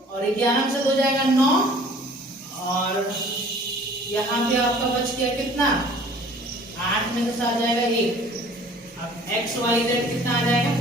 और 11 से 2 जाएगा 9 और यहाँ पे आपका बच गया कितना 8 में से आ जाएगा 1। अब एक्स वाई जेड कितना आ जाएगा,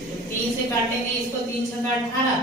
तो 3 से काटेंगे इसको, 3 6 का 18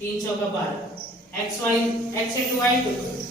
3 4 का 12 x y x into y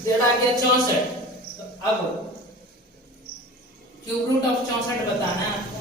z आ गया 64। तो अब क्यूब रूट ऑफ 64 बताना है आपको,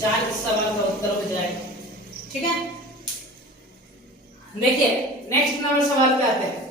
4 इस सवाल का उत्तर हो जाएगा, ठीक है। देखिए नेक्स्ट नंबर सवाल पे आते हैं।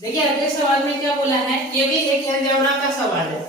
देखिए अगले सवाल में क्या बोला है, ये भी एक अलजेब्रा का सवाल है,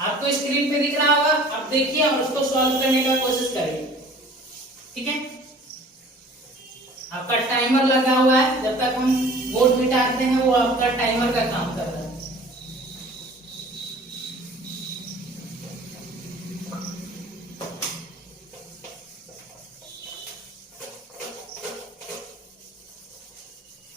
आपको स्क्रीन पे दिख रहा होगा, आप देखिए और उसको सॉल्व करने का कोशिश करिए, ठीक है। आपका टाइमर लगा हुआ है, जब तक हम बोर्ड मिटाते हैं वो आपका टाइमर का काम कर रहा है।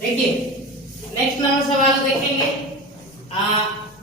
देखिए नेक्स्ट नंबर सवाल देखेंगे,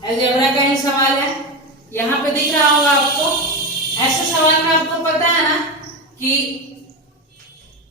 अलजेब्रा का ही सवाल है, यहाँ पे दिख रहा होगा आपको। ऐसे सवाल में आपको पता है ना कि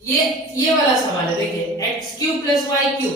ये वाला सवाल है, देखिए x cube plus y cube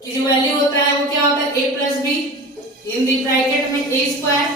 की जो वैल्यू होता है वो क्या होता है a plus b in the bracket में a square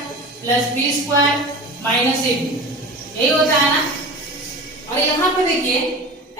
plus b square minus ab, यही होता है ना। और यहाँ पे देखिए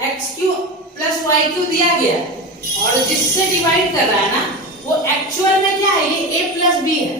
x cube plus y cube दिया गया है और जिससे डिवाइड कर रहा है ना वो एक्चुअल में क्या है, ये a प्लस बी है,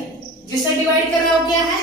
जिससे डिवाइड कर रहा है वो क्या है,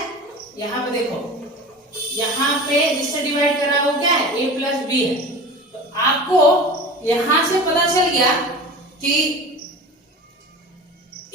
यहाँ पे देखो, यहाँ पे जिससे डिवाइड कर रहा है वो क्या है a प्लस बी है। तो आपको यहां से पता चल गया कि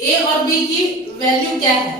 a और b की वैल्यू क्या है।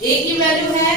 a की वैल्यू है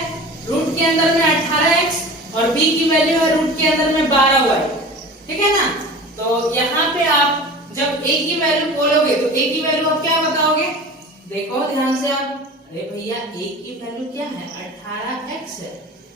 रूट के अंदर में 18x और b की वैल्यू है रूट के अंदर में 12y, ठीक है ना। तो यहाँ पे आप जब a की वैल्यू बोलोगे तो a की वैल्यू आप क्या बताओगे, देखो ध्यान से आप, अरे भैया a की वैल्यू क्या है 18x है,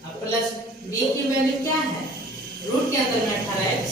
अब प्लस b की वैल्यू क्या है रूट के अंदर में 18x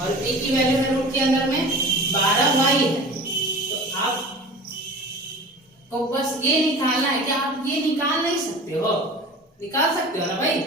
और b की वैल्यू है रूट के अंदर में 12y है। तो आप को बस ये निकालना है, क्या आप ये निकाल नहीं सकते हो, निकाल सकते हो ना भाई,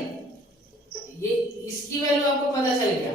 ये इसकी वैल्यू आपको पता चल गया।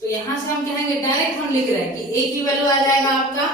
तो यहाँ से हम कहेंगे डायरेक्ट हम लिख रहे हैं कि a की वैल्यू आ जाएगा आपका,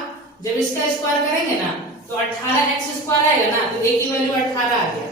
जब इसका स्क्वायर करेंगे ना तो 18x स्क्वायर आएगा ना, तो a की वैल्यू 18 आ गया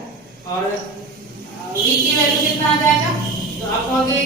और b की वैल्यू कितना आ जाएगा, तो आप कहोगे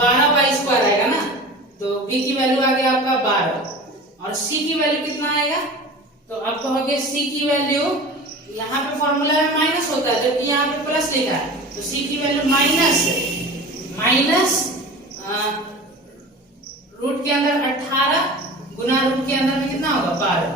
12y स्क्वायर आएगा ना, तो b की वैल्यू आ गया आपका 12 और c की वैल्यू कितना आएगा, तो आप कहोगे c की वैल्यू, यहाँ पे फॉर्मूला में माइनस होता है जबकि यहाँ पे प्लस लिखा है, तो c की वैल्यू माइनस रूट के अंदर 18 गुना रूट के अंदर में कितना होगा 12।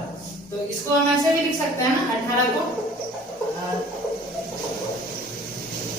तो इसको हम ऐसे भी लिख सकते हैं ना, 18 को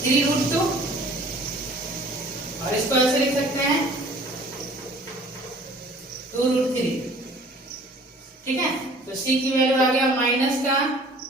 3√2, और इसको ऐसे लिख सकते हैं 2√3। ठीक है, तो c की वैल्यू आ गया माइनस का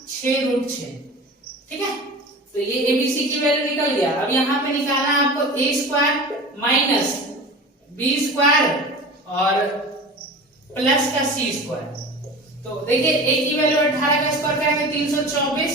6√6। ठीक है, तो ये एबीसी की वैल्यू निकल गया। अब यहाँ पे निकालना है आपको a square minus b square और प्लस का c स्क्वायर। तो देखिए a की वैल्यू 18 का स्क्वायर करेंगे 324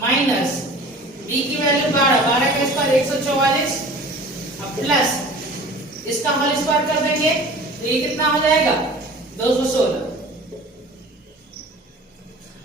माइनस b की वैल्यू 12 का स्क्वायर 144 अब प्लस इसका होल स्क्वायर कर देंगे तो ये कितना हो जाएगा 216।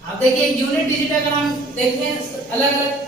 अब देखिए यूनिट डिजिट अगर हम देखें अलग अलग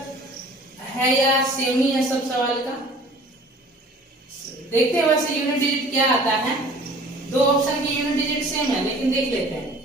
है या सेम ही है सब सवाल का, देखते हैं वैसे यूनिट डिजिट क्या आता है। दो ऑप्शन की यूनिट डिजिट सेम है, लेकिन देख लेते हैं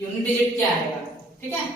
यूनिट डिजिट क्या आएगा। ठीक है,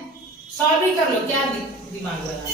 सॉल्व भी कर लो, क्या दिमाग लगाना।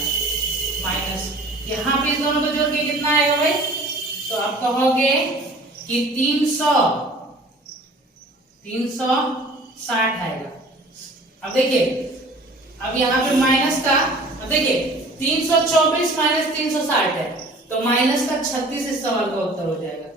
माइनस यहाँ पे इस दोनों को जोड़ के कितना आएगा भाई, तो आप कहोगे कि 360 आएगा। अब देखिए, अब यहाँ पे माइनस का, अब देखिए 324 माइनस 360 है, तो माइनस का 36 इस सवाल का उत्तर हो जाएगा।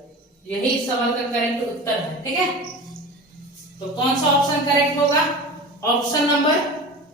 यही इस सवाल का करेक्ट उत्तर है। ठीक है, तो कौन सा ऑप्शन करेक्ट होगा, ऑप्शन नंबर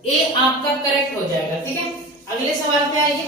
ए आपका करेक्ट हो जाएगा। ठीक है, अगले सवाल पे आइए।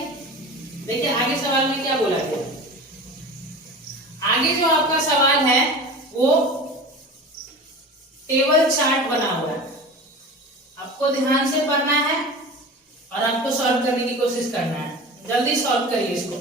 देखिए आगे सवाल में क्या बोला गया। आगे जो आपका सवाल है वो टेबल चार्ट बना हुआ है, आपको ध्यान से पढ़ना है और आपको सॉल्व करने की कोशिश करना है। जल्दी सॉल्व करिए इसको।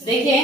देखिए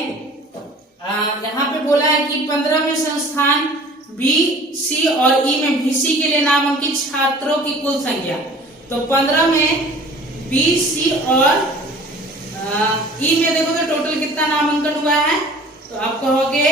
यहाँ पे बोला है कि 15वें संस्थान बी, सी और ई में बीसी के लिए नामांकित छात्रों की कुल संख्या। तो 15 में बी, सी और ई में देखो तो टोटल कितना नामांकन हुआ है, तो आप कहोगे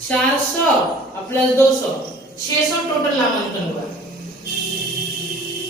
400 और प्लस 200 600 टोटल नामांकन हुआ।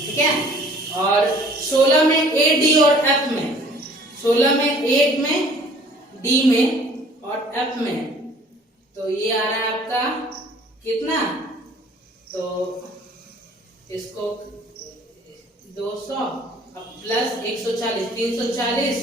ठीक है, और 16 में ए, डी और एफ में, 16 में ए में, डी में और एफ में, तो ये आ रहा है आपका कितना, तो इसको 200 प्लस 140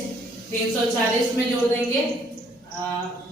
340 में जोड़ देंगे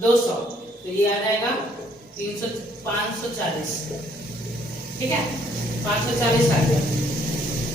200, तो ये आ जाएगा 540। ठीक है, 540 आ गया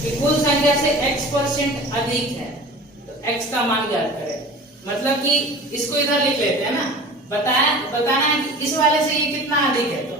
कि कुल संख्या से x% अधिक है, तो x का मान ज्ञात करें। मतलब कि इसको इधर लिख लेते हैं ना, बताना है कि इस वाले से ये कितना अधिक है, तो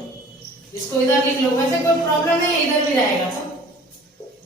इसको इधर लिख लो। वैसे कोई प्रॉब्लम नहीं, इधर भी रहेगा तो,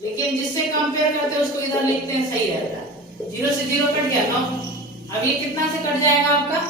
लेकिन जिससे कंपेयर करते हैं उसको इधर लिखते हैं, सही रहता है। 0 से 0 कट गया 9। अब ये कितना से कट जाएगा आपका,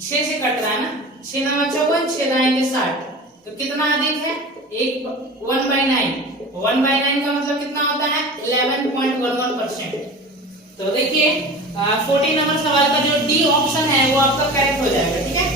6 से कट रहा है ना, 6 9 54, 6 आएंगे 60, तो कितना अधिक है, 1/9। 1/9 का मतलब कितना होता है 11.11%। तो देखिए 14 नंबर सवाल का जो डी ऑप्शन है वो आपका करेक्ट हो जाएगा। ठीक है,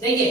देखिए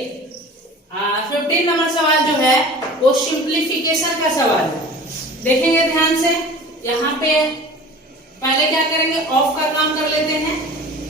15 नंबर सवाल जो है वो सिंप्लीफिकेशन का सवाल है। देखेंगे ध्यान से, यहाँ पे पहले क्या करेंगे, ऑफ का काम कर लेते हैं।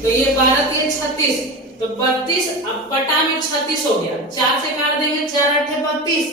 तो ये 12 3 36, तो 32 अब बटा में 36 हो गया, 4 से काट देंगे, 4 8 32,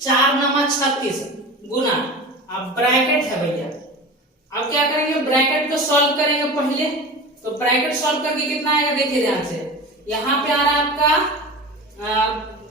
4 9 36 गुना, अब ब्रैकेट है भैया। अब क्या करेंगे, ब्रैकेट को सॉल्व करेंगे पहले। तो ब्रैकेट सॉल्व करके कितना आएगा, देखिए ध्यान से, यहाँ पे आ रहा है आपका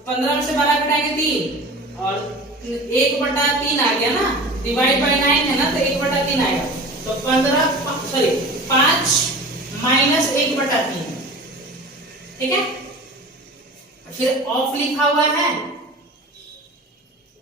15 में से 12 घटाएंगे 3 और 1/3 आ गया ना, डिवाइड बाय 9 है ना, तो 1/3 आएगा। तो 5 माइनस 1/3। ठीक है, फिर ऑफ लिखा हुआ है,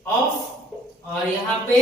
ऑफ, और यहाँ पे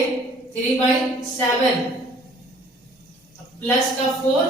3/7 प्लस का 4,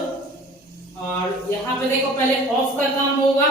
और यहाँ पे देखो पहले ऑफ का काम होगा,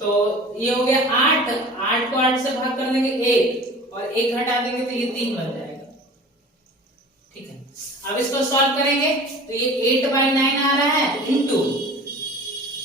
तो ये हो गया 8 को 8 से भाग कर देंगे 1, और 1 घटा देंगे तो ये 3 बन जाएगा। ठीक है, अब इसको सॉल्व करेंगे तो ये 8/9 आ रहा है, इंटू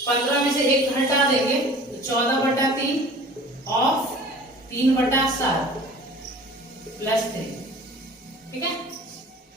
15 में से 1 घटा देंगे तो 14/3 ऑफ 3/7 प्लस 3। ठीक है,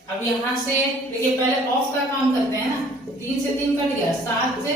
अब यहां से देखिए पहले ऑफ का काम करते हैं ना, 3 से 3 कट गया, 7 से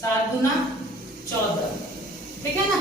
7 दूना 14। ठीक है ना,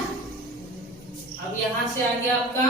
अब यहां से आ गया आपका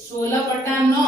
16/9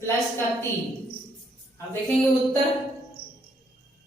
प्लस का 3। अब देखेंगे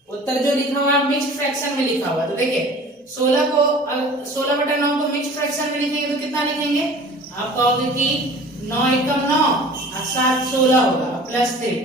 उत्तर जो लिखा हुआ है मिक्स्ड फ्रैक्शन में लिखा हुआ है, तो देखिए 16/9 को मिक्स्ड फ्रैक्शन में लिखेंगे तो कितना लिखेंगे, आप कहोगे कि 9 एकम 9 और 7 16 होगा प्लस 3।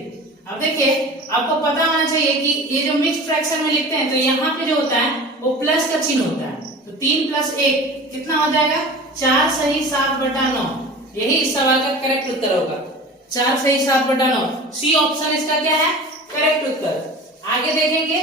अब देखिए आपको पता होना चाहिए कि ये जो मिक्स्ड फ्रैक्शन में लिखते हैं तो यहाँ पे जो होता है वो प्लस का चिन्ह होता है, तो 3 + 1 कितना हो जाएगा, 4 सही 7/9। यही इस सवाल का करेक्ट उत्तर होगा, 4 सही 7/9। सी ऑप्शन इसका क्या है, करेक्ट उत्तर। आगे देखेंगे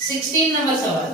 16 नंबर सवाल।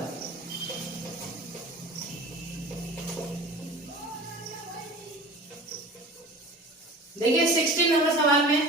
देखिए 16 नंबर सवाल में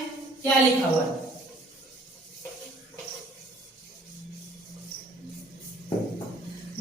क्या लिखा हुआ है,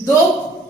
दो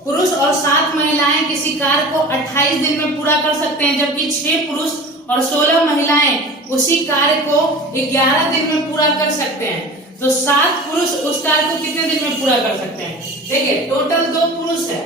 पुरुष और 7 महिलाएं किसी कार्य को 28 दिन में पूरा कर सकते हैं, जबकि 6 पुरुष और 16 महिलाएं उसी कार्य को 11 दिन में पूरा कर सकते हैं। तो 7 पुरुष उस कार्य को कितने दिन में पूरा कर सकते हैं। देखिए टोटल 2 पुरुष है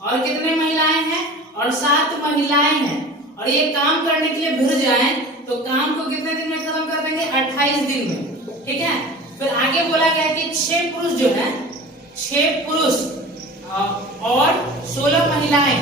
और कितने महिलाएं हैं, और 7 महिलाएं हैं, और ये काम करने के लिए भिड़ जाएं तो काम को कितने दिन में खत्म कर देंगे, 28 दिन में। ठीक है, फिर आगे बोला गया कि 6 पुरुष जो है, 6 पुरुष और 16 महिलाएं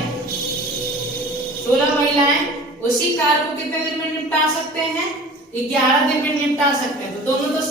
उसी कार्य को कितने दिन में निपटा सकते हैं, 11 दिन में निपटा सकते हैं। तो दोनों तो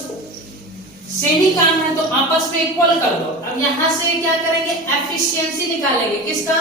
सेम ही काम है, तो आपस में इक्वल कर दो। अब यहां से क्या करेंगे, एफिशिएंसी निकालेंगे, किसका,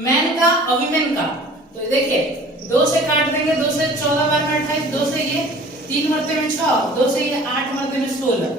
मैन का और वीमेन का। तो देखिए 2 से काट देंगे, 2 से 14 बार में 28, 2 से ये 3 मरते में 6, 2 से ये 8 मरते में 16।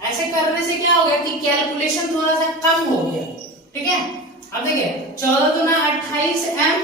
ऐसे करने से क्या हो गया कि कैलकुलेशन थोड़ा सा कम हो गया। ठीक है, अब देखिए 14 दूना 28 m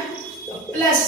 प्लस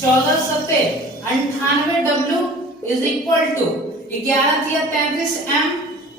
14 सत्ते 98 w इज इक्वल टू 11 दिया 33 m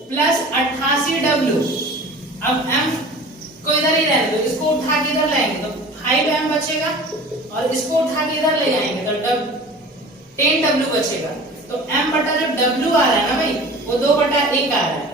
प्लस 88 w। अब m को इधर ही रहने दो, इसको उठा के इधर लाएंगे तो 5 m बचेगा, और इसको उठा के इधर ले जाएंगे तो 10 w बचेगा। तो m बटा जब w आ रहा है ना भाई, वो 2/1 आ रहा है,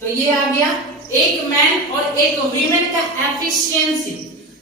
तो ये आ गया एक मैन और एक वीमेन का एफिशिएंसी।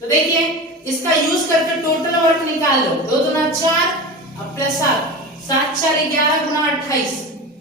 तो देखिए इसका यूज करके टोटल वर्क निकाल लो, 2 दूना 4 और प्लस 7, 7 4 11 गुना 28,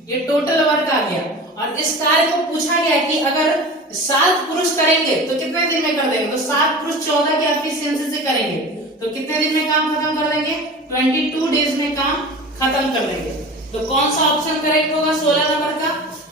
ये टोटल वर्क आ गया। और इस कार्य को पूछा गया कि अगर 7 पुरुष करेंगे तो कितने दिन में कर देंगे, तो 7 पुरुष 14 की एफिशिएंसी से करेंगे तो कितने दिन में काम खत्म कर देंगे, 22 डेज में काम खत्म कर देंगे। तो कौन सा ऑप्शन करेक्ट होगा 16 नंबर का,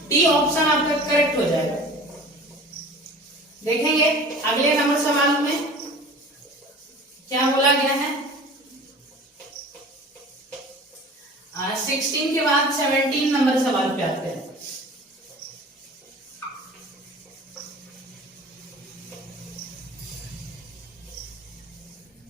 डी ऑप्शन आपका करेक्ट हो जाएगा। देखेंगे अगले नंबर सवाल में क्या बोला गया है। 16 के बाद 17 नंबर सवाल पे आते हैं।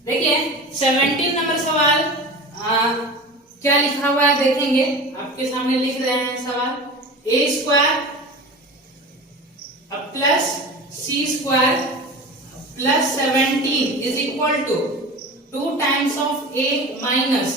देखिए 17 नंबर सवाल क्या लिखा हुआ है, देखेंगे आपके सामने लिख रहे हैं सवाल, a² plus c² plus 17 is equal to 2 times of a minus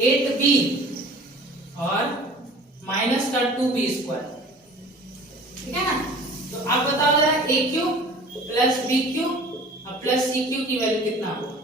8b और माइनस का 2b²। ठीक है ना, तो आप बताओ जरा aq प्लस bq और प्लस cq की वैल्यू कितना होगा,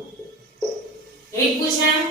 यही पूछा है।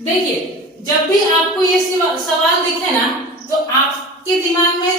देखिए जब भी आपको ये सवाल दिखे ना तो आपके दिमाग में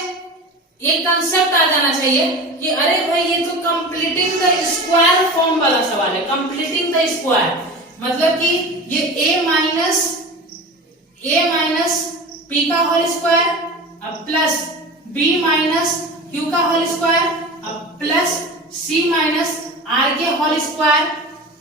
ये कंसेप्ट आ जाना चाहिए कि अरे भाई ये तो कंप्लीटिंग द स्क्वायर फॉर्म वाला सवाल है। कंप्लीटिंग द स्क्वायर मतलब कि ये a माइनस p का होल स्क्वायर अब प्लस b माइनस q का होल स्क्वायर अब प्लस c माइनस r के whole square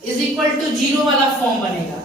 is equal to 0 वाला फॉर्म बनेगा।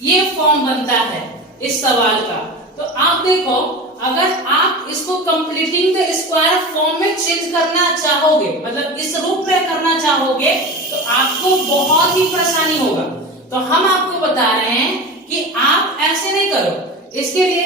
ये फॉर्म बनता है इस सवाल का। तो आप देखो अगर आप इसको कंप्लीटिंग द स्क्वायर फॉर्म में चेंज करना चाहोगे, मतलब इस रूप में करना चाहोगे, तो आपको बहुत ही परेशानी होगा। तो हम आपको बता रहे हैं कि आप ऐसे नहीं करो। इसके लिए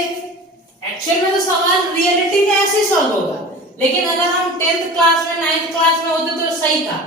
एक्चुअल में तो सवाल रियलिटी में ऐसे सॉल्व होगा, लेकिन अगर हम 10th क्लास में 9th क्लास में होते तो सही था।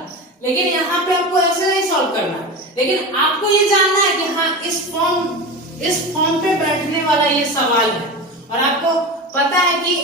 लेकिन यहाँ पे आपको ऐसे नहीं सॉल्व करना, लेकिन आपको ये जानना है कि हाँ इस फॉर्म पे बैठने वाला ये सवाल है। और आपको पता है कि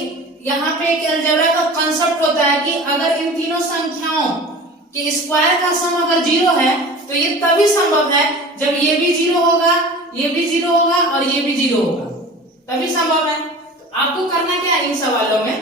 यहाँ पे एक अलजेब्रा का कंसेप्ट होता है कि अगर इन तीनों संख्याओं के स्क्वायर का सम अगर 0 है तो ये तभी संभव है जब ये भी 0 होगा, ये भी 0 होगा और ये भी 0 होगा, तभी संभव है। तो आपको करना क्या है इन सवालों में,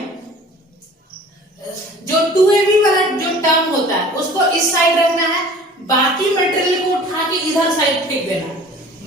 जो 2ab वाला जो टर्म होता है उसको इस साइड रखना है, बाकी मटेरियल को उठा के इधर साइड फेंक देना है,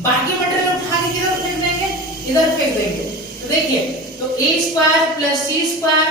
बाकी मटेरियल उठा के किधर फेंक देंगे, इधर फेंक देंगे। तो देखिए, तो a square plus c square,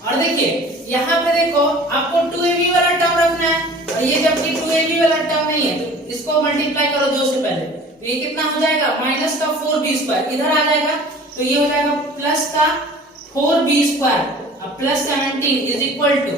और देखिए यहाँ पे देखो आपको 2ab वाला टर्म रखना है, और ये जबकि 2ab वाला टर्म नहीं है तो इसको मल्टीप्लाई करो 2 से पहले, तो ये कितना हो जाएगा माइनस का 4b स्क्वायर इधर आ जाएगा, तो ये हो जाएगा प्लस का 4b square plus 17 is equal to,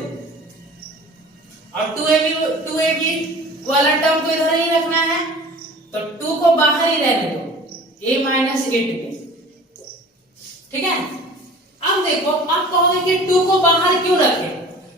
और 2ab वाला टर्म को इधर ही रखना है तो 2 को बाहर ही रहने दो, a माइनस 8 के, ठीक है। अब देखो आप कहोगे कि 2 को बाहर क्यों रखें,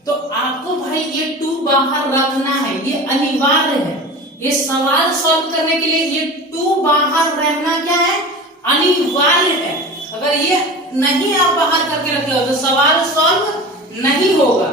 तो आपको भाई ये 2 बाहर रखना है, ये अनिवार्य है, ये सवाल सॉल्व करने के लिए ये 2 बाहर रहना क्या है, अनिवार्य है। अगर ये नहीं आप बाहर करके रखे हो तो सवाल सॉल्व नहीं होगा।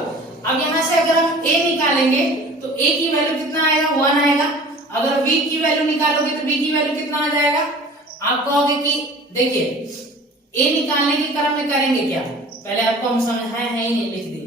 अब यहां से अगर हम a निकालेंगे तो a की वैल्यू कितना आएगा, 1 आएगा। अगर b की वैल्यू निकालोगे तो b की वैल्यू कितना आ जाएगा, आप कहोगे कि देखिए a निकालने के क्रम में करेंगे क्या, पहले आपको हम समझाए है ही नहीं, लिख दी,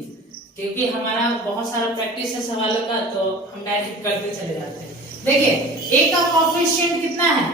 क्योंकि हमारा बहुत सारा प्रैक्टिस है सवालों का तो हम डायरेक्ट करते चले जाते हैं। देखिए a का कोएफिशिएंट कितना है,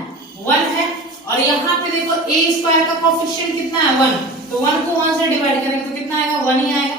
1 है, और यहाँ पे देखो a स्क्वायर का कोएफिशिएंट कितना है, 1, तो 1 को 1 से डिवाइड करेंगे तो कितना आएगा, 1 ही आएगा।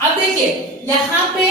अब देखिए यहाँ पे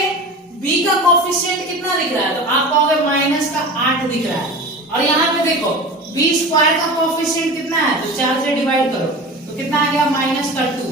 b का कोएफिशिएंट कितना दिख रहा है, तो आप कहोगे माइनस का 8 दिख रहा है, और यहाँ पे देखो b स्क्वायर का कोएफिशिएंट कितना है, तो 4 से डिवाइड करो तो कितना आ गया, माइनस का 2।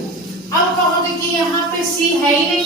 अब कहोगे कि यहाँ पे c है ही नहीं,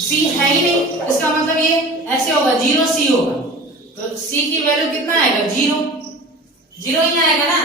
c है ही नहीं, इसका मतलब ये ऐसे होगा 0 c होगा, तो c की वैल्यू कितना आएगा, 0 ही आएगा ना,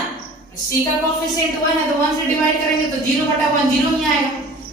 c का कोएफिशिएंट 1 है तो 1 से डिवाइड करेंगे तो 0/1 0 ही आएगा।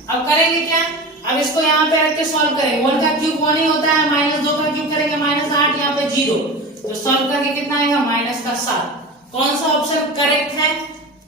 अब करेंगे क्या, अब इसको यहाँ पे रख के सॉल्व करेंगे, 1 का क्यूब 1 ही होता है, माइनस 2 का क्यूब करेंगे -8, यहाँ पे 0, तो सॉल्व करके कितना आएगा, माइनस का 7। कौन सा ऑप्शन करेक्ट है,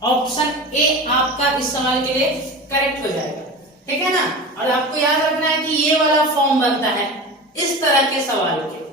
ऑप्शन ए आपका इस सवाल के लिए करेक्ट हो जाएगा, ठीक है ना। और आपको याद रखना है कि ये वाला फॉर्म बनता है इस तरह के सवाल के।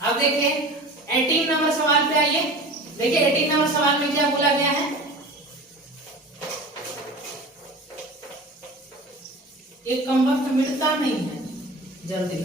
अब देखिए 18 नंबर सवाल पे आइए, देखिए 18 नंबर सवाल में क्या बोला गया है, एक कम वक्त मिलता नहीं है जल्दी,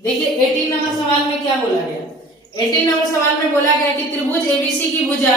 देखिए 18 नंबर सवाल में क्या बोला गया, 18 नंबर सवाल में बोला गया कि त्रिभुज एबीसी की भुजा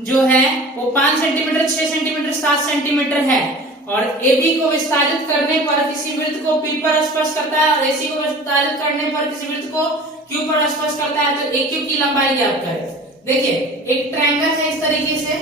जो है वो 5 सेंटीमीटर, 6 सेंटीमीटर, 7 सेंटीमीटर है, और AB को विस्तारित करने पर किसी वृत्त को P पर स्पर्श करता है, और AC को विस्तारित करने पर किसी वृत्त को Q पर स्पर्श करता है, तो AQ की लंबाई ज्ञात करें। देखिए एक ट्रायंगल है इस तरीके से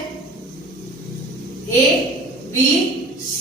ABC,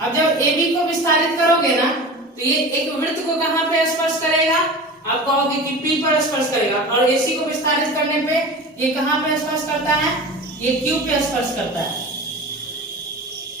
अब जब AB को विस्तारित करोगे ना तो ये एक वृत्त को कहां पे स्पर्श करेगा, आप कहोगे कि P पर स्पर्श करेगा, और AC को विस्तारित करने पे ये कहां पे स्पर्श करता है, ये Q पे स्पर्श करता है,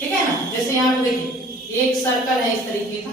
ठीक है ना। जैसे यहाँ पे देखिए एक सर्कल है इस तरीके का,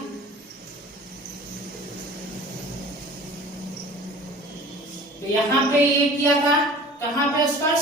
तो यहाँ पे ये किया था कहां पे स्पर्श,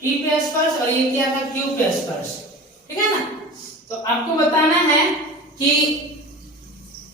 P पे स्पर्श, और ये किया था Q पे स्पर्श, ठीक है ना। तो आपको बताना है कि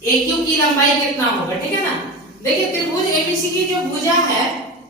AQ की लंबाई कितना होगा, ठीक है ना। देखिए त्रिभुज एबीसी की जो भुजा है,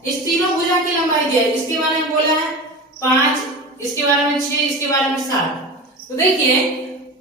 इस तीनों भुजा की लंबाई दिया है, इसके बारे में बोला है 5, इसके बारे में 6, इसके बारे में 7। तो देखिए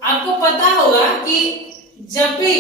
आपको पता होगा कि जब भी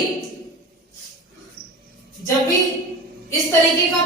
इस तरीके का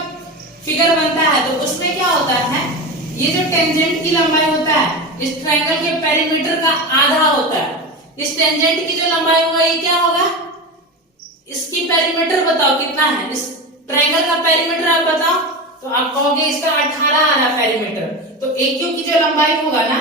फिगर बनता है तो उसमें क्या होता है, ये जो टेंजेंट की लंबाई होता है इस ट्रायंगल के पेरीमीटर का आधा होता है। इस टेंजेंट की जो लंबाई होगा ये क्या होगा, इसकी पेरीमीटर बताओ कितना है, इस ट्रायंगल का पेरीमीटर आप बताओ, तो आप कहोगे इसका 18 आ रहा पेरीमीटर, तो AQ की जो लंबाई होगा ना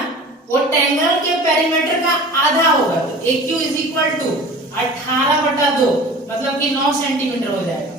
वो ट्रायंगल के पेरीमीटर का आधा होगा, तो AQ इज इक्वल टू 18/2, मतलब कि 9 सेंटीमीटर हो जाएगा।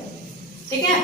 ठीक है,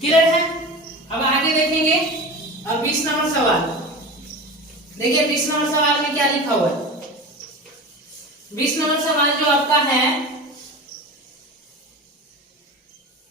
क्लियर है। अब आगे देखेंगे। अब 20 नंबर सवाल देखिए, 20 नंबर सवाल में क्या लिखा हुआ है। 20 नंबर सवाल जो आपका है,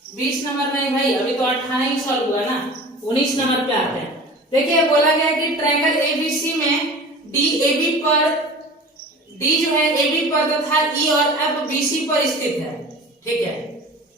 20 नंबर नहीं भाई, अभी तो 18 ही सॉल्व हुआ ना, 19 नंबर पे आते हैं। देखिए बोला गया कि ट्रायंगल एबीसी में डी जो है एबी पर तथा ई और एफ बीसी पर स्थित है। ठीक है,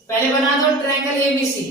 पहले बना दो ट्रायंगल एबीसी।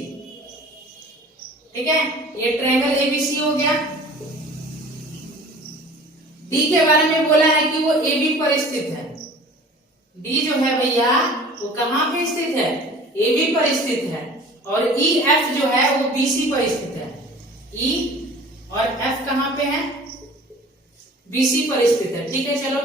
ठीक है, ये ट्रायंगल एबीसी हो गया। डी के बारे में बोला है कि वो एबी पर स्थित है। डी जो है भैया वो कहां पे स्थित है, एबी पर स्थित है। और ई एफ जो है वो बीसी पर स्थित है। ई और एफ कहां पे है, बीसी पर स्थित है। ठीक है, चलो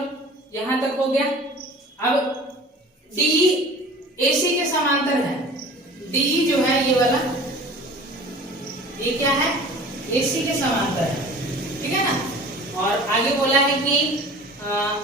यहां तक हो गया। अब डी एसी के समांतर है। डी जो है ये वाला, ये क्या है, एसी के समांतर है। ठीक है ना। और आगे बोला है कि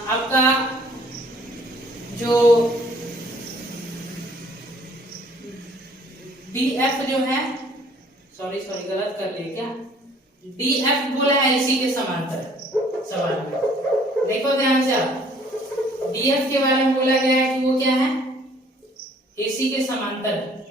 आपका जो डी एफ जो है, सॉरी गलत कर लिया क्या, डी एफ बोला है एसी के समांतर सवाल में। देखो ध्यान से, आप डी एफ के बारे में बोला गया है कि वो क्या है, एसी के समांतर है।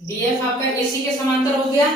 डीएफ आपका एसी के समांतर हो गया।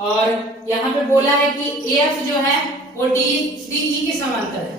और यहां पे बोला है कि एएफ जो है वो डीई के समांतर है।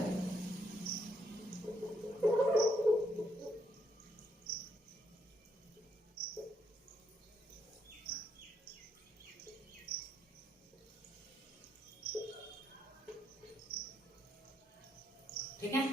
ठीक है,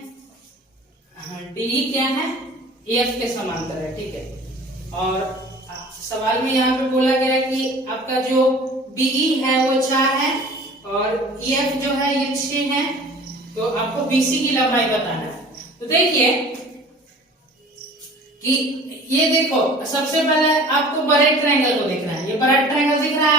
डीई क्या है, एएफ के समांतर है। ठीक है, और सवाल में यहाँ पे बोला गया है कि आपका जो बीई है वो 4 है और ईएफ जो है ये 6 है। तो आपको बीसी की लंबाई बताना है। तो देखिए कि ये देखो, सबसे पहले आपको बड़े ट्रायंगल को देखना है। ये बड़ा ट्रायंगल दिख रहा है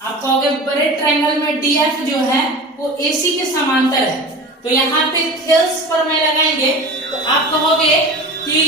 आपको अगर बड़े ट्रायंगल में डीएफ जो है वो एसी के समांतर है। तो यहाँ पे थेल्स पर में लगाएंगे तो आप कहोगे कि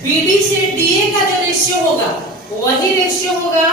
बीडी से डीए का जो रेशियो होगा वही रेशियो होगा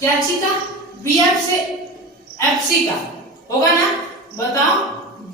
क्या ची का, बीएफ से एफसी का होगा ना। बताओ,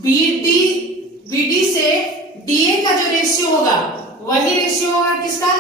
बीडी से डीए का जो रेशियो होगा वही रेशियो होगा किसका,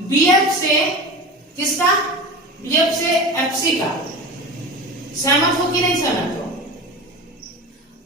बीएफ से किसका, बीएफ से एफसी का। सहमत हो कि नहीं सहमत हो।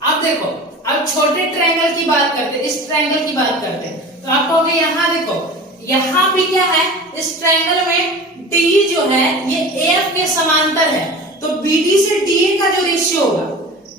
अब देखो, अब छोटे ट्रायंगल की बात करते, इस ट्रायंगल की बात करते, तो आप कहोगे यहां देखो, यहां भी क्या है, इस ट्रायंगल में डी जो है ये एएफ के समांतर है। तो बीडी से डीए का जो रेशियो होगा,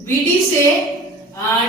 बीडी से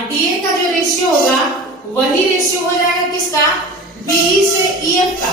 डीए का जो रेशियो होगा वही रेशियो हो जाएगा किसका, बीई से ईएफ का,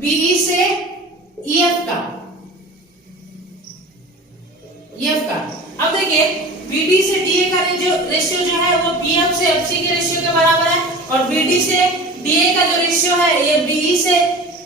बीई से ईएफ का, ईएफ का। अब देखिए, बीडी से डीए का जो रेशियो जो है वो बीएफ से एफसी के रेशियो के बराबर है। और बीडी से डीए का जो रेशियो है ये बीई से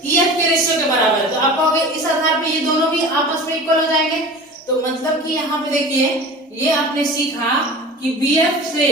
ईएफ के रेशियो के बराबर है। तो आप कहोगे इस आधार पे ये दोनों भी आपस में इक्वल हो जाएंगे। तो मतलब कि यहाँ पे देखिए, ये आपने सीखा कि बीएफ से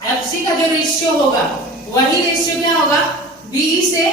एफसी का जो रेशियो होगा वही रेशियो क्या होगा, बीई से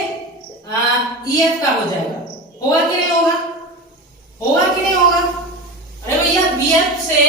ईएफ का हो जाएगा। होगा कि नहीं होगा, होगा कि नहीं होगा। अरे भैया, बीएफ से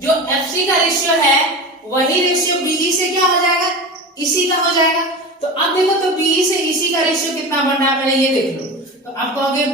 जो एफसी का रेशियो है वही रेशियो बीई से क्या हो जाएगा, इसी का हो जाएगा। तो अब देखो, तो बीई से इसी का रेशियो कितना बन रहा है, पहले ये देख लो। तो आप कहोगे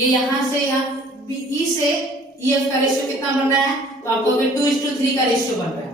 ये यहां से यहाँ बीई से ईएफ का रेशियो कितना बन रहा है, तो आप कहोगे 2:3 का रेशियो बन रहा है,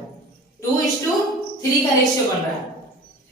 2:3 का रेशियो बन रहा है।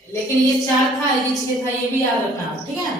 लेकिन ये 4 था, ये 6 था, ये भी याद रखना, ठीक है।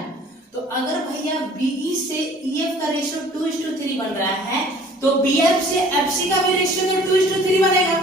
तो अगर भैया बीई से ईएफ का रेशियो 2:3 बन रहा है तो बीएफ से एफसी का भी रेशियो तो 2:3 बनेगा।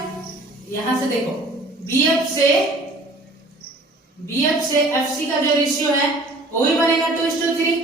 यहां से देखो, बीएफ से एफसी का जो रेशियो है वो भी बनेगा 2:3,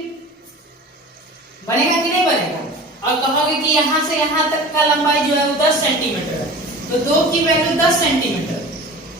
बनेगा कि नहीं बनेगा। और कहोगे कि यहां से यहां तक का लंबाई जो है वो 10 सेंटीमीटर है, तो 2 की वैल्यू 10 सेंटीमीटर,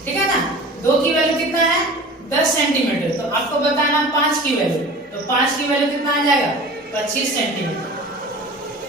ठीक है ना। 2 की वैल्यू कितना है, 10 सेंटीमीटर। तो आपको बताना 5 की वैल्यू, तो 5 की वैल्यू कितना आ जाएगा, 25 सेंटीमीटर।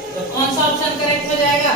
तो कौन सा ऑप्शन करेक्ट हो जाएगा,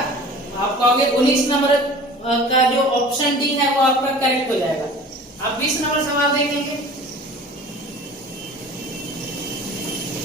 आप कहोगे 19 का जो ऑप्शन डी है वो आपका करेक्ट हो जाएगा। अब 20 नंबर सवाल देखेंगे।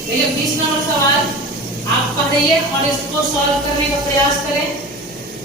देखिए 20 नंबर सवाल आप पढ़िए और इसको सॉल्व करने का प्रयास करें,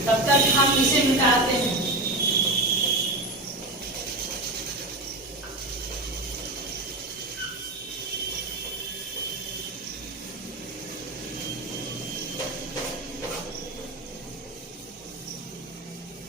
तब तक हम इसे मिटाते हैं।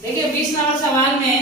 देखिए 20 नंबर सवाल में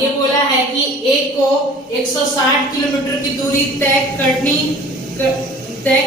ये बोला है कि ए को 160 किलोमीटर की दूरी तय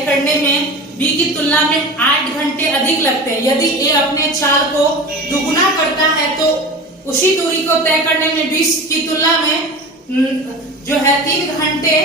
करने में बी की तुलना में 8 घंटे अधिक लगते हैं। यदि ए अपने चाल को दुगुना करता है तो उसी दूरी को तय करने में बी की तुलना में जो है 3 घंटे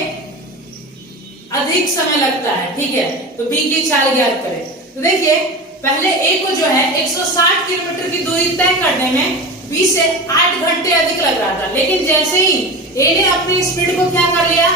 अधिक समय लगता है। ठीक है, तो बी की चाल ज्ञात करें। तो देखिए पहले ए को जो है 160 किलोमीटर की दूरी तय करने में बी से 8 घंटे अधिक लग रहा था, लेकिन जैसे ही ए ने अपनी स्पीड को क्या कर लिया,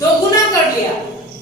दोगुना कर लिया।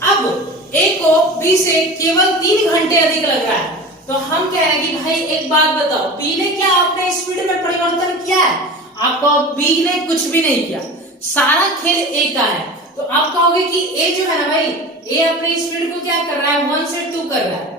अब ए को बी से केवल 3 घंटे अधिक लग रहा है। तो हम कह रहे हैं कि भाई एक बात बताओ, बी ने क्या अपने स्पीड में परिवर्तन किया है? आपको बी ने कुछ भी नहीं किया, सारा खेल ए का है। तो आप कहोगे कि ए जो है ना भाई, ए अपनी स्पीड को क्या कर रहा है, 1 से 2 कर रहा है।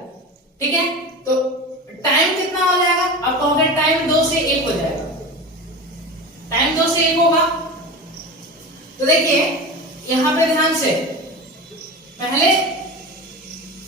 ठीक है, तो टाइम कितना हो जाएगा? आप कहोगे टाइम 2 से 1 हो जाएगा, टाइम 2 से 1 होगा। तो देखिए यहां पे ध्यान से, पहले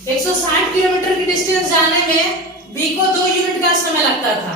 160 किलोमीटर की डिस्टेंस जाने में बी को 2 यूनिट का समय लगता था,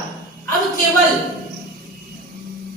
अब केवल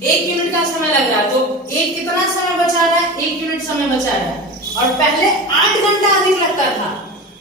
1 यूनिट का समय लग रहा है। तो एक कितना समय बचा रहा है, 1 यूनिट समय बचा रहा है। और पहले 8 घंटा अधिक लगता था,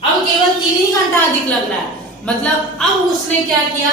अब केवल 3 ही घंटा अधिक लग रहा है। मतलब अब उसने क्या किया,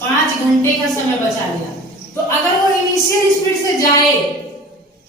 5 घंटे का समय बचा लिया। तो अगर वो इनिशियल स्पीड से जाए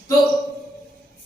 तो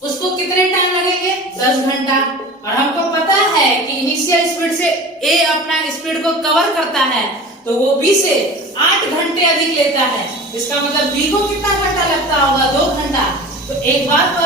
उसको कितने टाइम लगेंगे, 10 घंटा। और हमको पता है कि इनिशियल स्पीड से ए अपना स्पीड को कवर करता है, तो वो बी से 8 घंटे अधिक लेता है। इसका मतलब बी को कितना घंटा लगता होगा, 2 घंटा। तो एक बात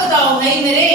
बताओ भाई मेरे,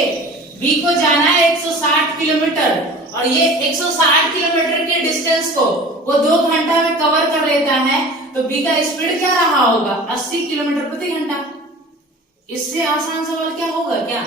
बी को जाना है 160 किलोमीटर और ये 160 किलोमीटर के डिस्टेंस को वो 2 घंटा में कवर कर लेता है, तो बी का स्पीड क्या रहा होगा, 80 किलोमीटर प्रति घंटा। इससे आसान सवाल क्या होगा क्या?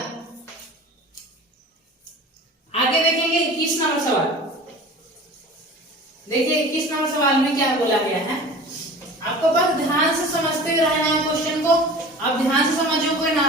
आगे देखेंगे 21 नंबर सवाल। देखिए 21 नंबर सवाल में क्या बोला गया है, आपको बस ध्यान से समझते रहना है क्वेश्चन को। आप ध्यान से समझोगे ना,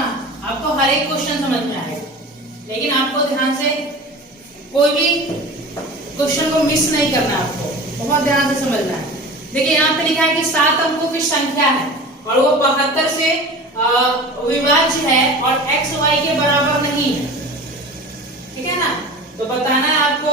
आपको हर एक क्वेश्चन समझ में आएगा, लेकिन आपको ध्यान से कोई भी क्वेश्चन को मिस नहीं करना, आपको बहुत ध्यान से समझना है। देखिए यहाँ पे लिखा है कि 7 अंकों की संख्या है और वो 72 से विभाज्य है और x y के बराबर नहीं है। ठीक है ना, तो बताना है आपको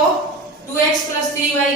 2x + 3y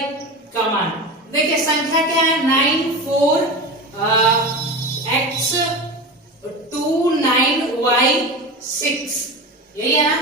का मान। देखिए संख्या क्या है, 9 4 x 2 9 y 6, यही है ना।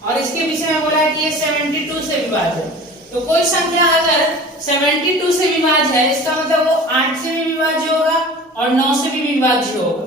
और इसके विषय में बोला है कि ये 72 से विभाज्य है। तो कोई संख्या अगर 72 से विभाज्य है, इसका मतलब वो 8 से भी विभाज्य होगा और 9 से भी विभाज्य होगा।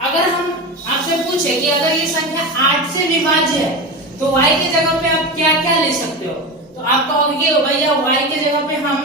अगर हम आपसे पूछे कि अगर ये संख्या 8 से विभाज्य है तो y के जगह पे आप क्या क्या ले सकते हो, तो आप कहोगे भैया y के जगह पे हम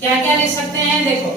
क्या क्या ले सकते हैं। देखो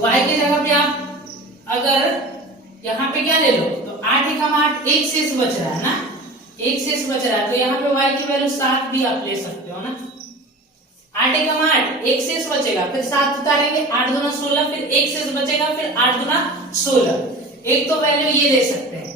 y के जगह पे आप अगर यहाँ पे क्या ले लो, तो 8 × 8 1 शेष बच रहा है ना, 1 शेष बच रहा है, तो यहाँ पे y की वैल्यू 7 भी आप ले सकते हो ना। 8 × 8 1 शेष बचेगा, फिर 7 उतारेंगे, 8 दूना 16, फिर 1 शेष बचेगा, फिर 8 दूना 16। एक तो वैल्यू ये ले सकते हैं,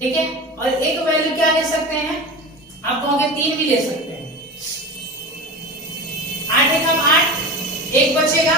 ठीक है। और एक वैल्यू क्या ले सकते हैं, आप कहोगे 3 भी ले सकते हैं। 8 × 8 1 बचेगा,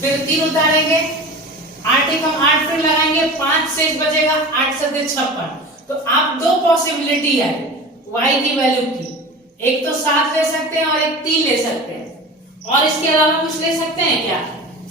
फिर 3 उतारेंगे, 8 × 8 फिर लगाएंगे, 5 शेष बचेगा, 8 × 7 = 56। तो आप 2 पॉसिबिलिटी है y की वैल्यू की, एक तो 7 ले सकते हैं और एक 3 ले सकते हैं, और इसके अलावा कुछ ले सकते हैं क्या,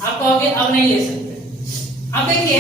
आप कहोगे अब नहीं ले सकते। अब देखिए,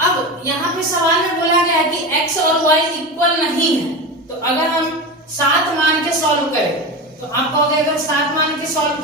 अब यहाँ पे सवाल में बोला गया है कि x और y इक्वल नहीं है, तो अगर हम 7 मान के सॉल्व करें तो आप कहोगे अगर 7 मान के सॉल्व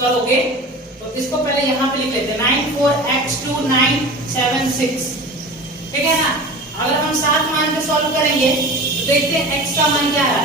करोगे तो इसको पहले यहाँ पे लिख लेते हैं, 9 4 x 2 9 7 6, ठीक है ना। अगर हम 7 मान के सॉल्व करेंगे तो देखते हैं x का मान क्या है,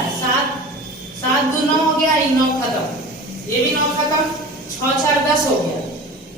7 2 9 हो गया, ये 9 खत्म, ये भी 9 खत्म, 6 4 10 हो गया,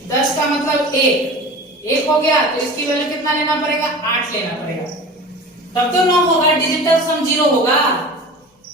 10 का मतलब 1 हो गया, तो इसकी वैल्यू कितना लेना पड़ेगा, 8 लेना पड़ेगा, तब तो 9 होगा, डिजिटल सम 0 होगा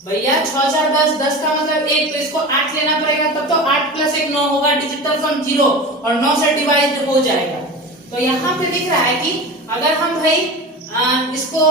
भैया। 6 4 10, 10 का मतलब 1, तो इसको 8 लेना पड़ेगा, तब तो 8 + 1 9 होगा, डिजिटल सम 0 और 9 से डिवाइड हो जाएगा। तो यहाँ पे दिख रहा है कि अगर हम भाई इसको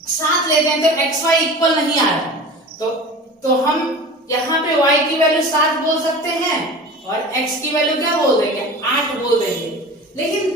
7 लेते हैं तो एक्स वाई इक्वल नहीं आ रहा है, तो हम यहाँ पे y की वैल्यू 7 बोल सकते हैं और x की वैल्यू क्या बोल देंगे, 8 बोल देंगे। लेकिन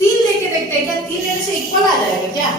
3 लेके देखते हैं, क्या 3 लेने से इक्वल आ जाएगा क्या?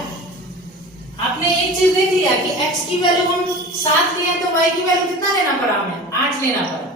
आपने एक चीज देख लिया कि x की वैल्यू हम 7 लिए तो y की वैल्यू कितना लेना पड़ा, हमें 8 लेना पड़ा।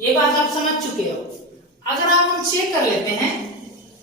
ये बात आप समझ चुके हो। अगर आप हम चेक कर लेते हैं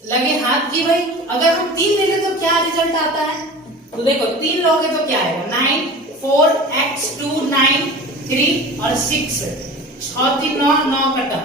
लगे हाथ की, भाई अगर हम 3 ले लें तो क्या रिजल्ट आता है, तो देखो 3 लोगे तो क्या आएगा, 9 4 x 2 9 3 और 6, 6 3 9, 9 खत्म,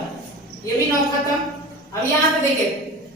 ये भी 9 खत्म। अब यहाँ पे देखिए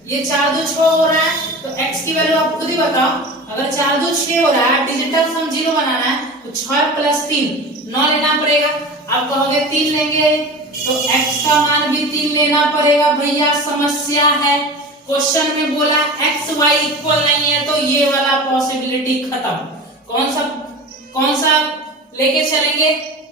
ये 4 2 6 हो रहा है, तो x की वैल्यू आप खुद ही बताओ, अगर 4 2 6 हो रहा है, डिजिटल सम 0 बनाना है, तो 6 + 3 9 लेना पड़ेगा। आप कहोगे 3 लेंगे तो x का मान भी 3 लेना पड़ेगा। भैया समस्या है, क्वेश्चन में बोला एक्स वाई इक्वल नहीं है, तो ये वाला पॉसिबिलिटी खत्म। कौन सा लेके चलेंगे,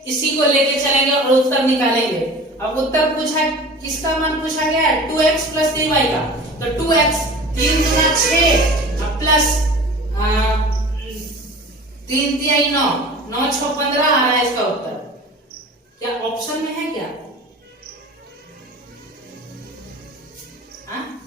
इसी को लेके चलेंगे और उत्तर निकालेंगे। अब उत्तर पूछा, किसका मान पूछा गया है, 2x + 3y का, तो 2x 3 × 6 प्लस 3 × 9, 9 6 15 आ रहा है इसका उत्तर। क्या ऑप्शन में है क्या?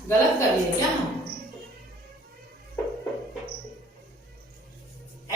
गलत कर लिए क्या हम?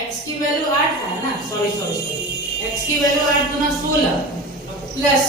x की वैल्यू 8 है ना, सॉरी x की वैल्यू 8 × 16 प्लस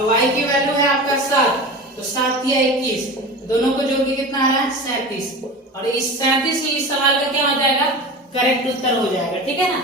y की वैल्यू है आपका 7, तो 7 या 21, दोनों को जोड़ के कितना आ रहा है, 37, और इस 37 ही इस सवाल का क्या हो जाएगा, करेक्ट उत्तर हो जाएगा। ठीक है ना।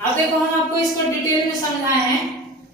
अब देखो हम आपको इसको डिटेल में समझाए हैं,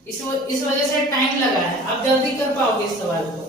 इस वजह से टाइम लगा है, आप जल्दी कर पाओगे इस सवाल को।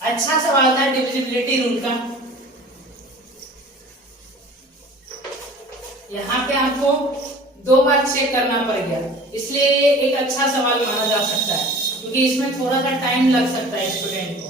अच्छा सवाल था डिविजिबिलिटी रूल का। यहाँ पे आपको 2 बार चेक करना पड़ गया, इसलिए ये एक अच्छा सवाल माना जा सकता है, क्योंकि इसमें थोड़ा सा टाइम लग सकता है स्टूडेंट को।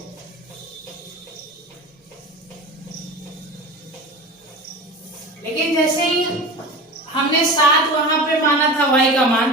लेकिन जैसे ही हमने 7 वहां पे माना था y का मान,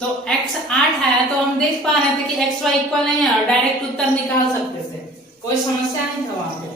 तो x 8 आया, तो हम देख पा रहे थे कि x y इक्वल नहीं है और डायरेक्ट उत्तर निकाल सकते थे, कोई समस्या नहीं था वहां पे।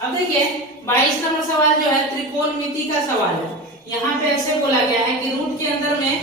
अब देखिए 22 नंबर सवाल जो है त्रिकोणमिति का सवाल है। यहाँ पे ऐसे बोला गया है कि रूट के अंदर में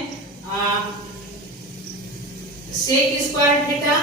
sec square theta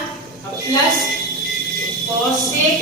plus cosec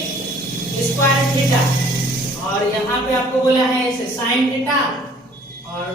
square theta, और यहाँ पे आपको बोला है इसे साइन थीटा और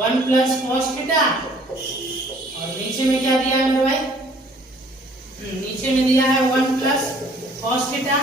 1 + cos थीटा, और नीचे में क्या दिया है मेरे भाई, नीचे में दिया है 1 + cos थीटा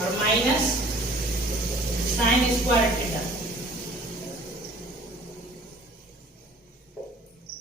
और माइनस साइन स्क्वायर थीटा।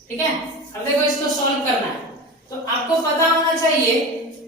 ठीक है। अब देखो इसको सॉल्व करना है, तो आपको पता होना चाहिए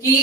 कि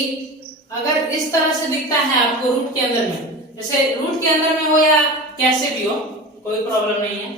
अगर इस तरह से दिखता है आपको रूट के अंदर में, जैसे रूट के अंदर में हो या कैसे भी हो कोई प्रॉब्लम नहीं है,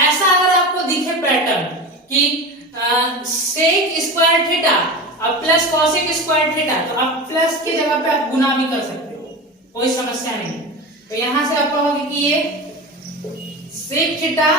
ऐसा अगर आपको दिखे पैटर्न कि सेक स्क्वायर थीटा अब प्लस कॉसेक स्क्वायर थीटा, तो आप प्लस की जगह पे आप गुना भी कर सकते हो, कोई समस्या नहीं। तो यहां से आप कहोगे कि ये sec theta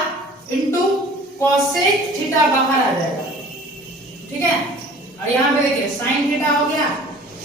into cosec theta बाहर आ जाएगा। ठीक है। और यहाँ पे देखिए साइन थीटा हो गया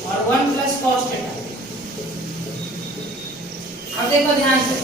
और 1 + cos थीटा। अब देखो ध्यान से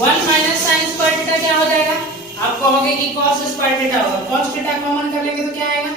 1 - साइन स्क्वायर थीटा क्या हो जाएगा, आप कहोगे कि cos स्क्वायर थीटा होगा, cos थीटा कॉमन कर लेंगे तो क्या आएगा,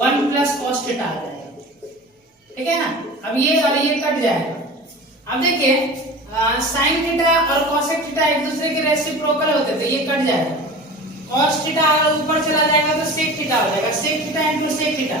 1 + cos थीटा आ जाएगा। ठीक है ना। अब ये और ये कट जाएगा। अब देखिए साइन थीटा और cosec थीटा एक दूसरे के रेसिप्रोकल होते थे, ये कट जाएगा। cos थीटा अगर ऊपर चला जाएगा तो sec थीटा हो जाएगा, sec theta into sec theta,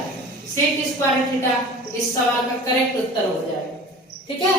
sec square theta इस सवाल का करेक्ट उत्तर हो जाएगा। ठीक है।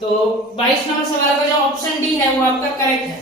तो 22 नंबर सवाल का जो ऑप्शन डी है वो आपका करेक्ट है।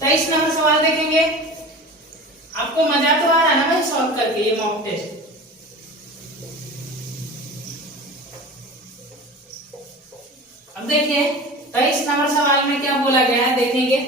23 नंबर सवाल देखेंगे। आपको मजा तो आ रहा है ना भाई सॉल्व करके ये मॉक टेस्ट? अब देखिए 23 नंबर सवाल में क्या बोला गया है, देखेंगे।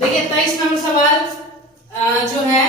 देखिए 23 नंबर सवाल जो है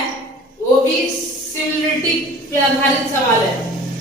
वो भी सिमिलरिटी पे आधारित सवाल है।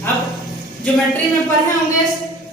अब ज्योमेट्री में पढ़े होंगे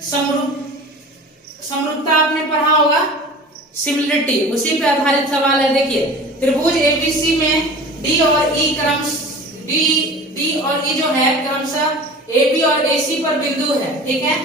समरूपता आपने पढ़ा होगा, सिमिलरिटी, उसी पे आधारित सवाल है। देखिए त्रिभुज एबीसी में डी और ई जो है क्रमशः AB और AC पर बिंदु है, ठीक है।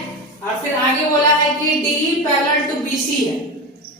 और फिर आगे बोला है कि DE पैरेलल टू BC है,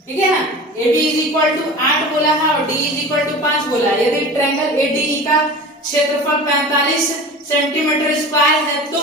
ठीक है ना। AB इज इक्वल टू 8 बोला है और DE इज इक्वल टू 5 बोला है। यदि ट्रायंगल ADE का क्षेत्रफल 45 सेंटीमीटर स्क्वायर है तो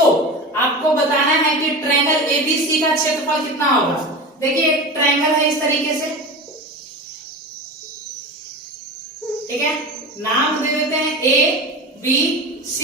आपको बताना है कि ट्रायंगल ABC का क्षेत्रफल कितना होगा। देखिए एक ट्रायंगल है इस तरीके से, ठीक है, नाम दे देते हैं ABC।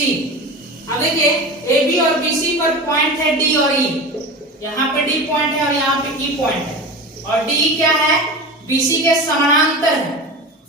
अब देखिए AB और BC पर पॉइंट है D और E, यहाँ पे D पॉइंट है और यहाँ पे E पॉइंट है, और D क्या है, BC के समानांतर है।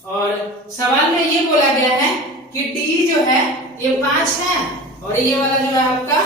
और सवाल में ये बोला गया है कि D जो है ये 5 है और ये वाला जो है आपका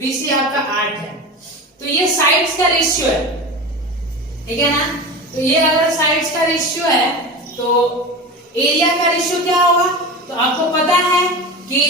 BC आपका 8 है। तो ये साइड्स का रेशियो है, ठीक है ना। तो ये अगर साइड्स का रेशियो है तो एरिया का रेशियो क्या होगा। तो आपको पता है कि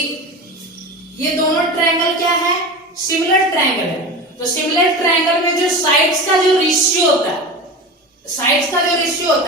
ये दोनों ट्रायंगल क्या है, सिमिलर ट्रायंगल है। तो सिमिलर ट्रायंगल में जो साइड्स का जो रेशियो होता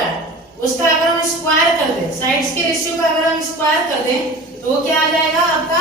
है, उसका अगर हम स्क्वायर कर दें, साइड्स के रेशियो का अगर हम स्क्वायर कर दें तो वो क्या आ जाएगा, आपका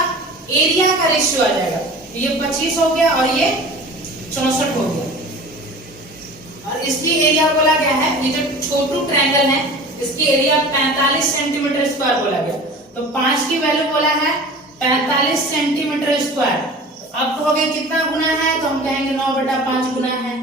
एरिया का रेशियो आ जाएगा। तो ये 25 हो गया और ये 64 हो गया। और इसकी एरिया बोला गया है, ये जो छोटू ट्रायंगल है इसकी एरिया 45 सेंटीमीटर स्क्वायर बोला गया। तो 5 की वैल्यू बोला है 45 सेंटीमीटर स्क्वायर। अब कहोगे कितना गुना है, तो हम कहेंगे 9/5 गुना है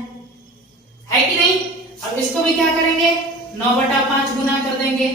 कि नहीं। अब इसको भी क्या करेंगे, 9/5 गुना कर देंगे,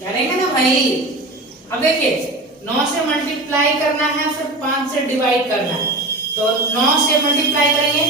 करेंगे ना भाई। अब देखिए 9 से मल्टीप्लाई करना है, फिर 5 से डिवाइड करना है। तो 9 से मल्टीप्लाई करेंगे,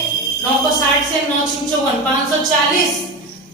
9 को 60 से 9 × 54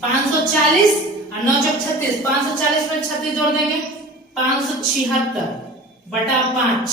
540 और 9 × 36, 540 में 36 जोड़ देंगे 576/5।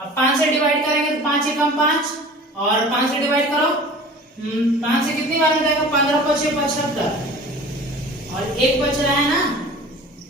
अब 5 से डिवाइड करेंगे तो 5 × 5 और 5 से डिवाइड करो, 5 से कितनी बार हो जाएगा, 15 × 5 = 75 और 1 बच रहा है ना,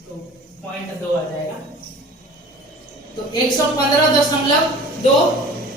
तो 0.2 आ जाएगा। तो 115.2।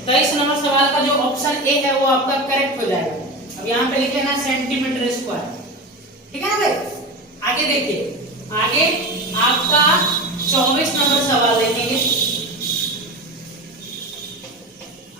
23 नंबर सवाल का जो ऑप्शन ए है वो आपका करेक्ट हो जाएगा। अब यहाँ पे लिखे ना सेंटीमीटर स्क्वायर, ठीक है ना भाई। आगे देखिए, आगे आपका 24 नंबर सवाल देखेंगे।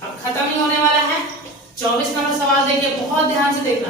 अब खत्म ही होने वाला है। 24 नंबर सवाल देखिए, बहुत ध्यान से देखना।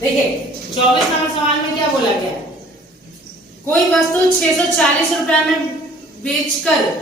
देखिए 24 नंबर सवाल में क्या बोला गया है, कोई वस्तु 640 रुपया में बेचकर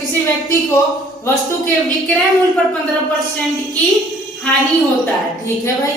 किसी व्यक्ति को वस्तु के विक्रय मूल्य पर 15% की हानि होता है, ठीक है भाई।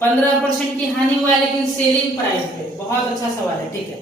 15% की हानि हुआ है लेकिन सेलिंग प्राइस पे, बहुत अच्छा सवाल है, ठीक है।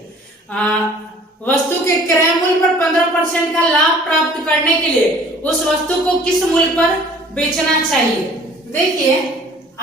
वस्तु के क्रय मूल्य पर 15% का लाभ प्राप्त करने के लिए उस वस्तु को किस मूल्य पर बेचना चाहिए। देखिए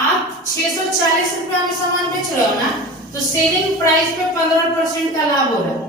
आप 640 रुपया में सामान बेच रहे हो ना, तो सेलिंग प्राइस पे 15% का लाभ हो रहा है,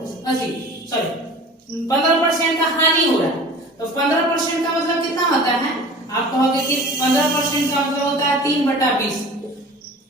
15% का हानि हो रहा है। तो 15% का मतलब कितना होता है, आप कहोगे कि 15% का मतलब होता है 3/20।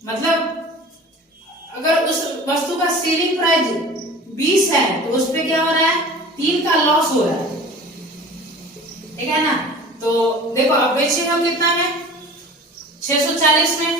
मतलब अगर उस वस्तु का सेलिंग प्राइस 20 है तो उस पे क्या हो रहा है, 3 का लॉस हो रहा है, ठीक है ना। तो देखो अब बेचे हो कितना में, 640 में,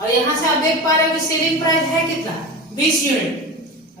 और यहां से आप देख पा रहे हो कि सेलिंग प्राइस है कितना, 20 यूनिट।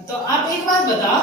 तो आप एक बात बताओ,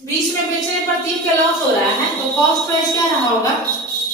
20 में बेचने पर 3 का लॉस हो रहा है, तो कॉस्ट प्राइस क्या रहा होगा,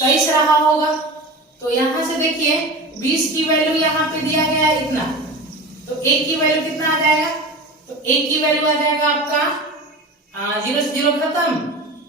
23 रहा होगा। तो यहां से देखिए 20 की वैल्यू यहाँ पे दिया गया है इतना, तो 1 की वैल्यू कितना आ जाएगा, तो 1 की वैल्यू आ जाएगा आपका 0 से 0 खत्म,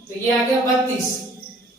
तो ये आ गया 32।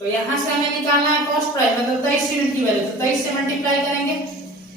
तो यहां से हमें निकालना है कॉस्ट प्राइस, मतलब 23 यूनिट की वैल्यू, तो 23 से मल्टीप्लाई करेंगे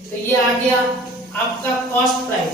तो ये आ गया आपका कॉस्ट प्राइस।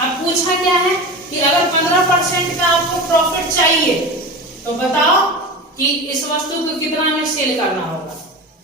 अब पूछा क्या है कि अगर 15% का आपको प्रॉफिट चाहिए तो बताओ कि इस वस्तु को कितना में सेल करना होगा।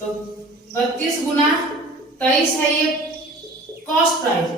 तो 32 गुना 23 है ये कॉस्ट प्राइस।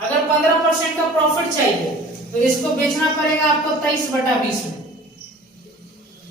अगर 15% का प्रॉफिट चाहिए तो इसको बेचना पड़ेगा आपको 23/20 में।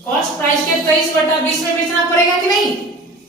कॉस्ट प्राइस के 23/20 में बेचना पड़ेगा कि नहीं।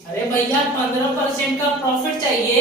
अरे भैया 15% का प्रॉफिट चाहिए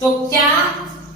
तो क्या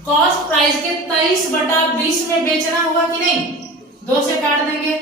कॉस्ट प्राइस के 23/20 में बेचना हुआ कि नहीं। 2 से काट देंगे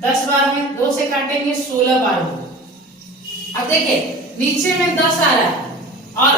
10 बार में, 2 से काटेंगे 16 बार में। अब देखिए नीचे में 10 आ रहा है और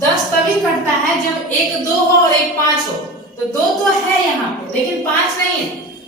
10 तभी कटता है जब एक 2 हो और एक 5 हो। तो 2 तो है यहाँ पे लेकिन 5 नहीं है,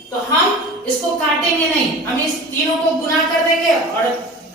तो हम इसको काटेंगे नहीं, हम इस तीनों को गुना कर देंगे और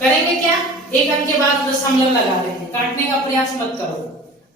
करेंगे क्या, एक अंक के बाद दशमलव लगा देंगे। काटने का प्रयास मत करो।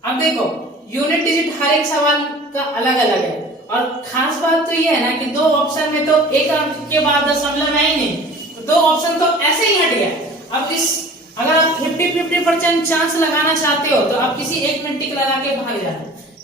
अब देखो यूनिट डिजिट हर एक सवाल का अलग अलग है और खास बात तो ये है ना कि 2 ऑप्शन में तो एक अंक के बाद दशमलव है ही नहीं, तो 2 ऑप्शन तो ऐसे ही हट गया। अब इस अगर आप 50-50% चांस लगाना चाहते हो तो आप किसी एक में टिक लगा के भाग जाओ,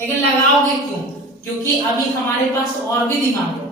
लेकिन लगाओगे क्यों, क्योंकि अभी हमारे पास और भी दिमाग है।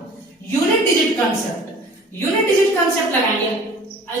Unit digit concept, unit digit concept लगाएंगे।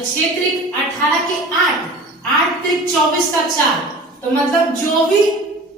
6 त्रिक 18 के 8, 8 त्रिक 24 का 4, तो मतलब जो भी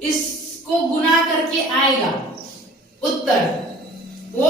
इसको गुना करके आएगा उत्तर, वो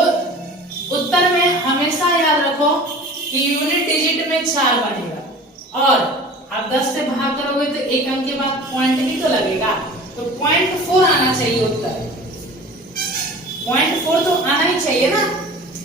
उत्तर में हमेशा याद रखो कि यूनिट डिजिट में 4 बनेगा। और आप 10 से भाग करोगे तो एक अंक के बाद पॉइंट ही तो लगेगा, तो 0.4 आना चाहिए उत्तर। 0.4 तो आना ही चाहिए ना।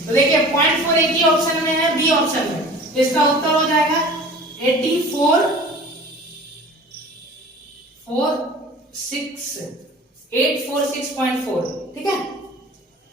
तो देखिए 0.4 एक ही ऑप्शन में है, बी ऑप्शन में, तो इसका उत्तर हो जाएगा 846.4। ठीक है,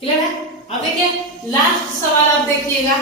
क्लियर है। अब देखिए लास्ट सवाल आप देखिएगा,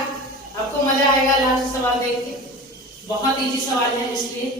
आपको मजा आएगा लास्ट सवाल देख के, बहुत इजी सवाल है इसलिए।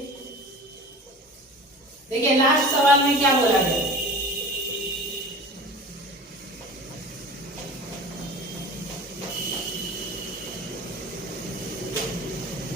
देखिए लास्ट सवाल में क्या बोला गया,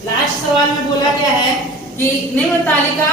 लास्ट सवाल में बोला गया है कि निम्न तालिका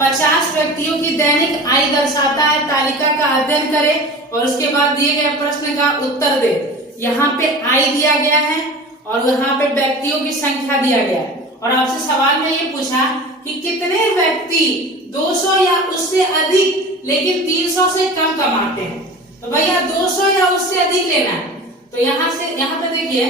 50 व्यक्तियों की दैनिक आय दर्शाता है, तालिका का अध्ययन करें और उसके बाद दिए गए प्रश्न का उत्तर दे। यहाँ पे आय दिया गया है और यहाँ पे व्यक्तियों की संख्या दिया गया है और आपसे सवाल में ये पूछा कि कितने व्यक्ति 200 या उससे अधिक लेकिन 300 से कम कमाते हैं। तो भैया 200 या उससे अधिक लेना है, तो यहाँ से यहाँ पे देखिए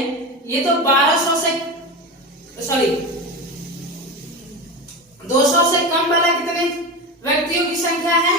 ये तो 1200 से सॉरी 200 से कम वाला कितने व्यक्तियों की संख्या है,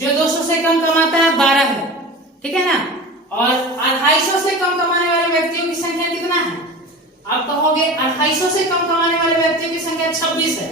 जो 200 से कम कमाता है 12 है, ठीक है ना। और 250 से कम कमाने वाले व्यक्तियों की संख्या कितना है, आप कहोगे 250 से कम कमाने वाले व्यक्तियों की संख्या 26 है,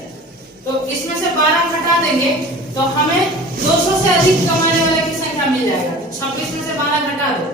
तो इसमें से 12 घटा देंगे तो हमें 200 से अधिक कमाने वाले की संख्या मिल जाएगा। तो 26 में से 12 घटा दो,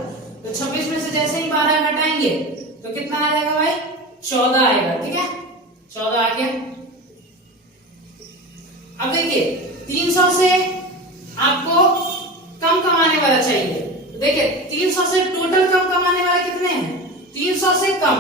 तो 26 में से जैसे ही 12 घटाएंगे तो कितना आ जाएगा भाई, 14 आएगा। ठीक है, 14 आ गया। अब देखिए 300 से आपको कम कमाने वाला चाहिए, तो देखिए 300 से टोटल कम कमाने वाला कितने हैं, 300 से कम,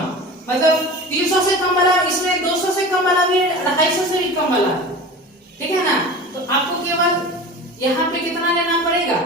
मतलब 300 से कम वाला इसमें 200 से कम वाला भी 250 से भी कम वाला, ठीक है ना। तो आपको केवल यहाँ पे कितना लेना पड़ेगा,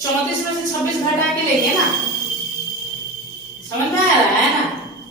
34 में से 26 घटा के लेंगे ना, समझ में आ रहा है ना,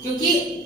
क्योंकि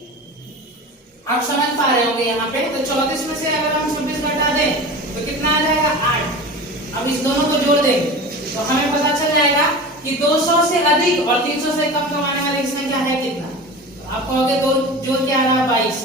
आप समझ पा रहे होंगे यहाँ पे। तो 34 में से अगर हम 26 घटा दें तो कितना आ जाएगा, 8। अब इस दोनों को जोड़ देंगे तो हमें पता चल जाएगा कि 200 से अधिक और 300 से कम कमाने वाले की संख्या है कितना। तो आप कहोगे दो जोड़ क्या आ रहा, 22।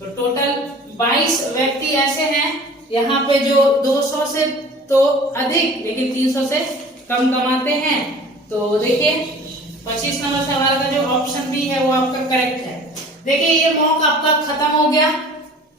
तो टोटल 22 व्यक्ति ऐसे हैं यहाँ पे जो 200 से तो अधिक लेकिन 300 से कम कमाते हैं। तो देखिए 25 नंबर सवाल का जो ऑप्शन बी है वो आपका करेक्ट है। देखिए ये मॉक आपका खत्म हो गया।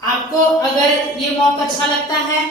आपको अगर ये मॉक अच्छा लगता है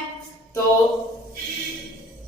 तो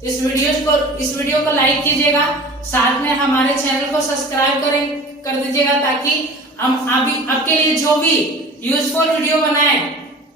इस वीडियो को लाइक कीजिएगा, साथ में हमारे चैनल को सब्सक्राइब कर दीजिएगा ताकि हम आपके लिए जो भी यूजफुल वीडियो बनाए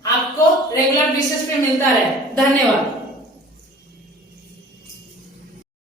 आपको रेगुलर बेसिस पे मिलता रहे। धन्यवाद।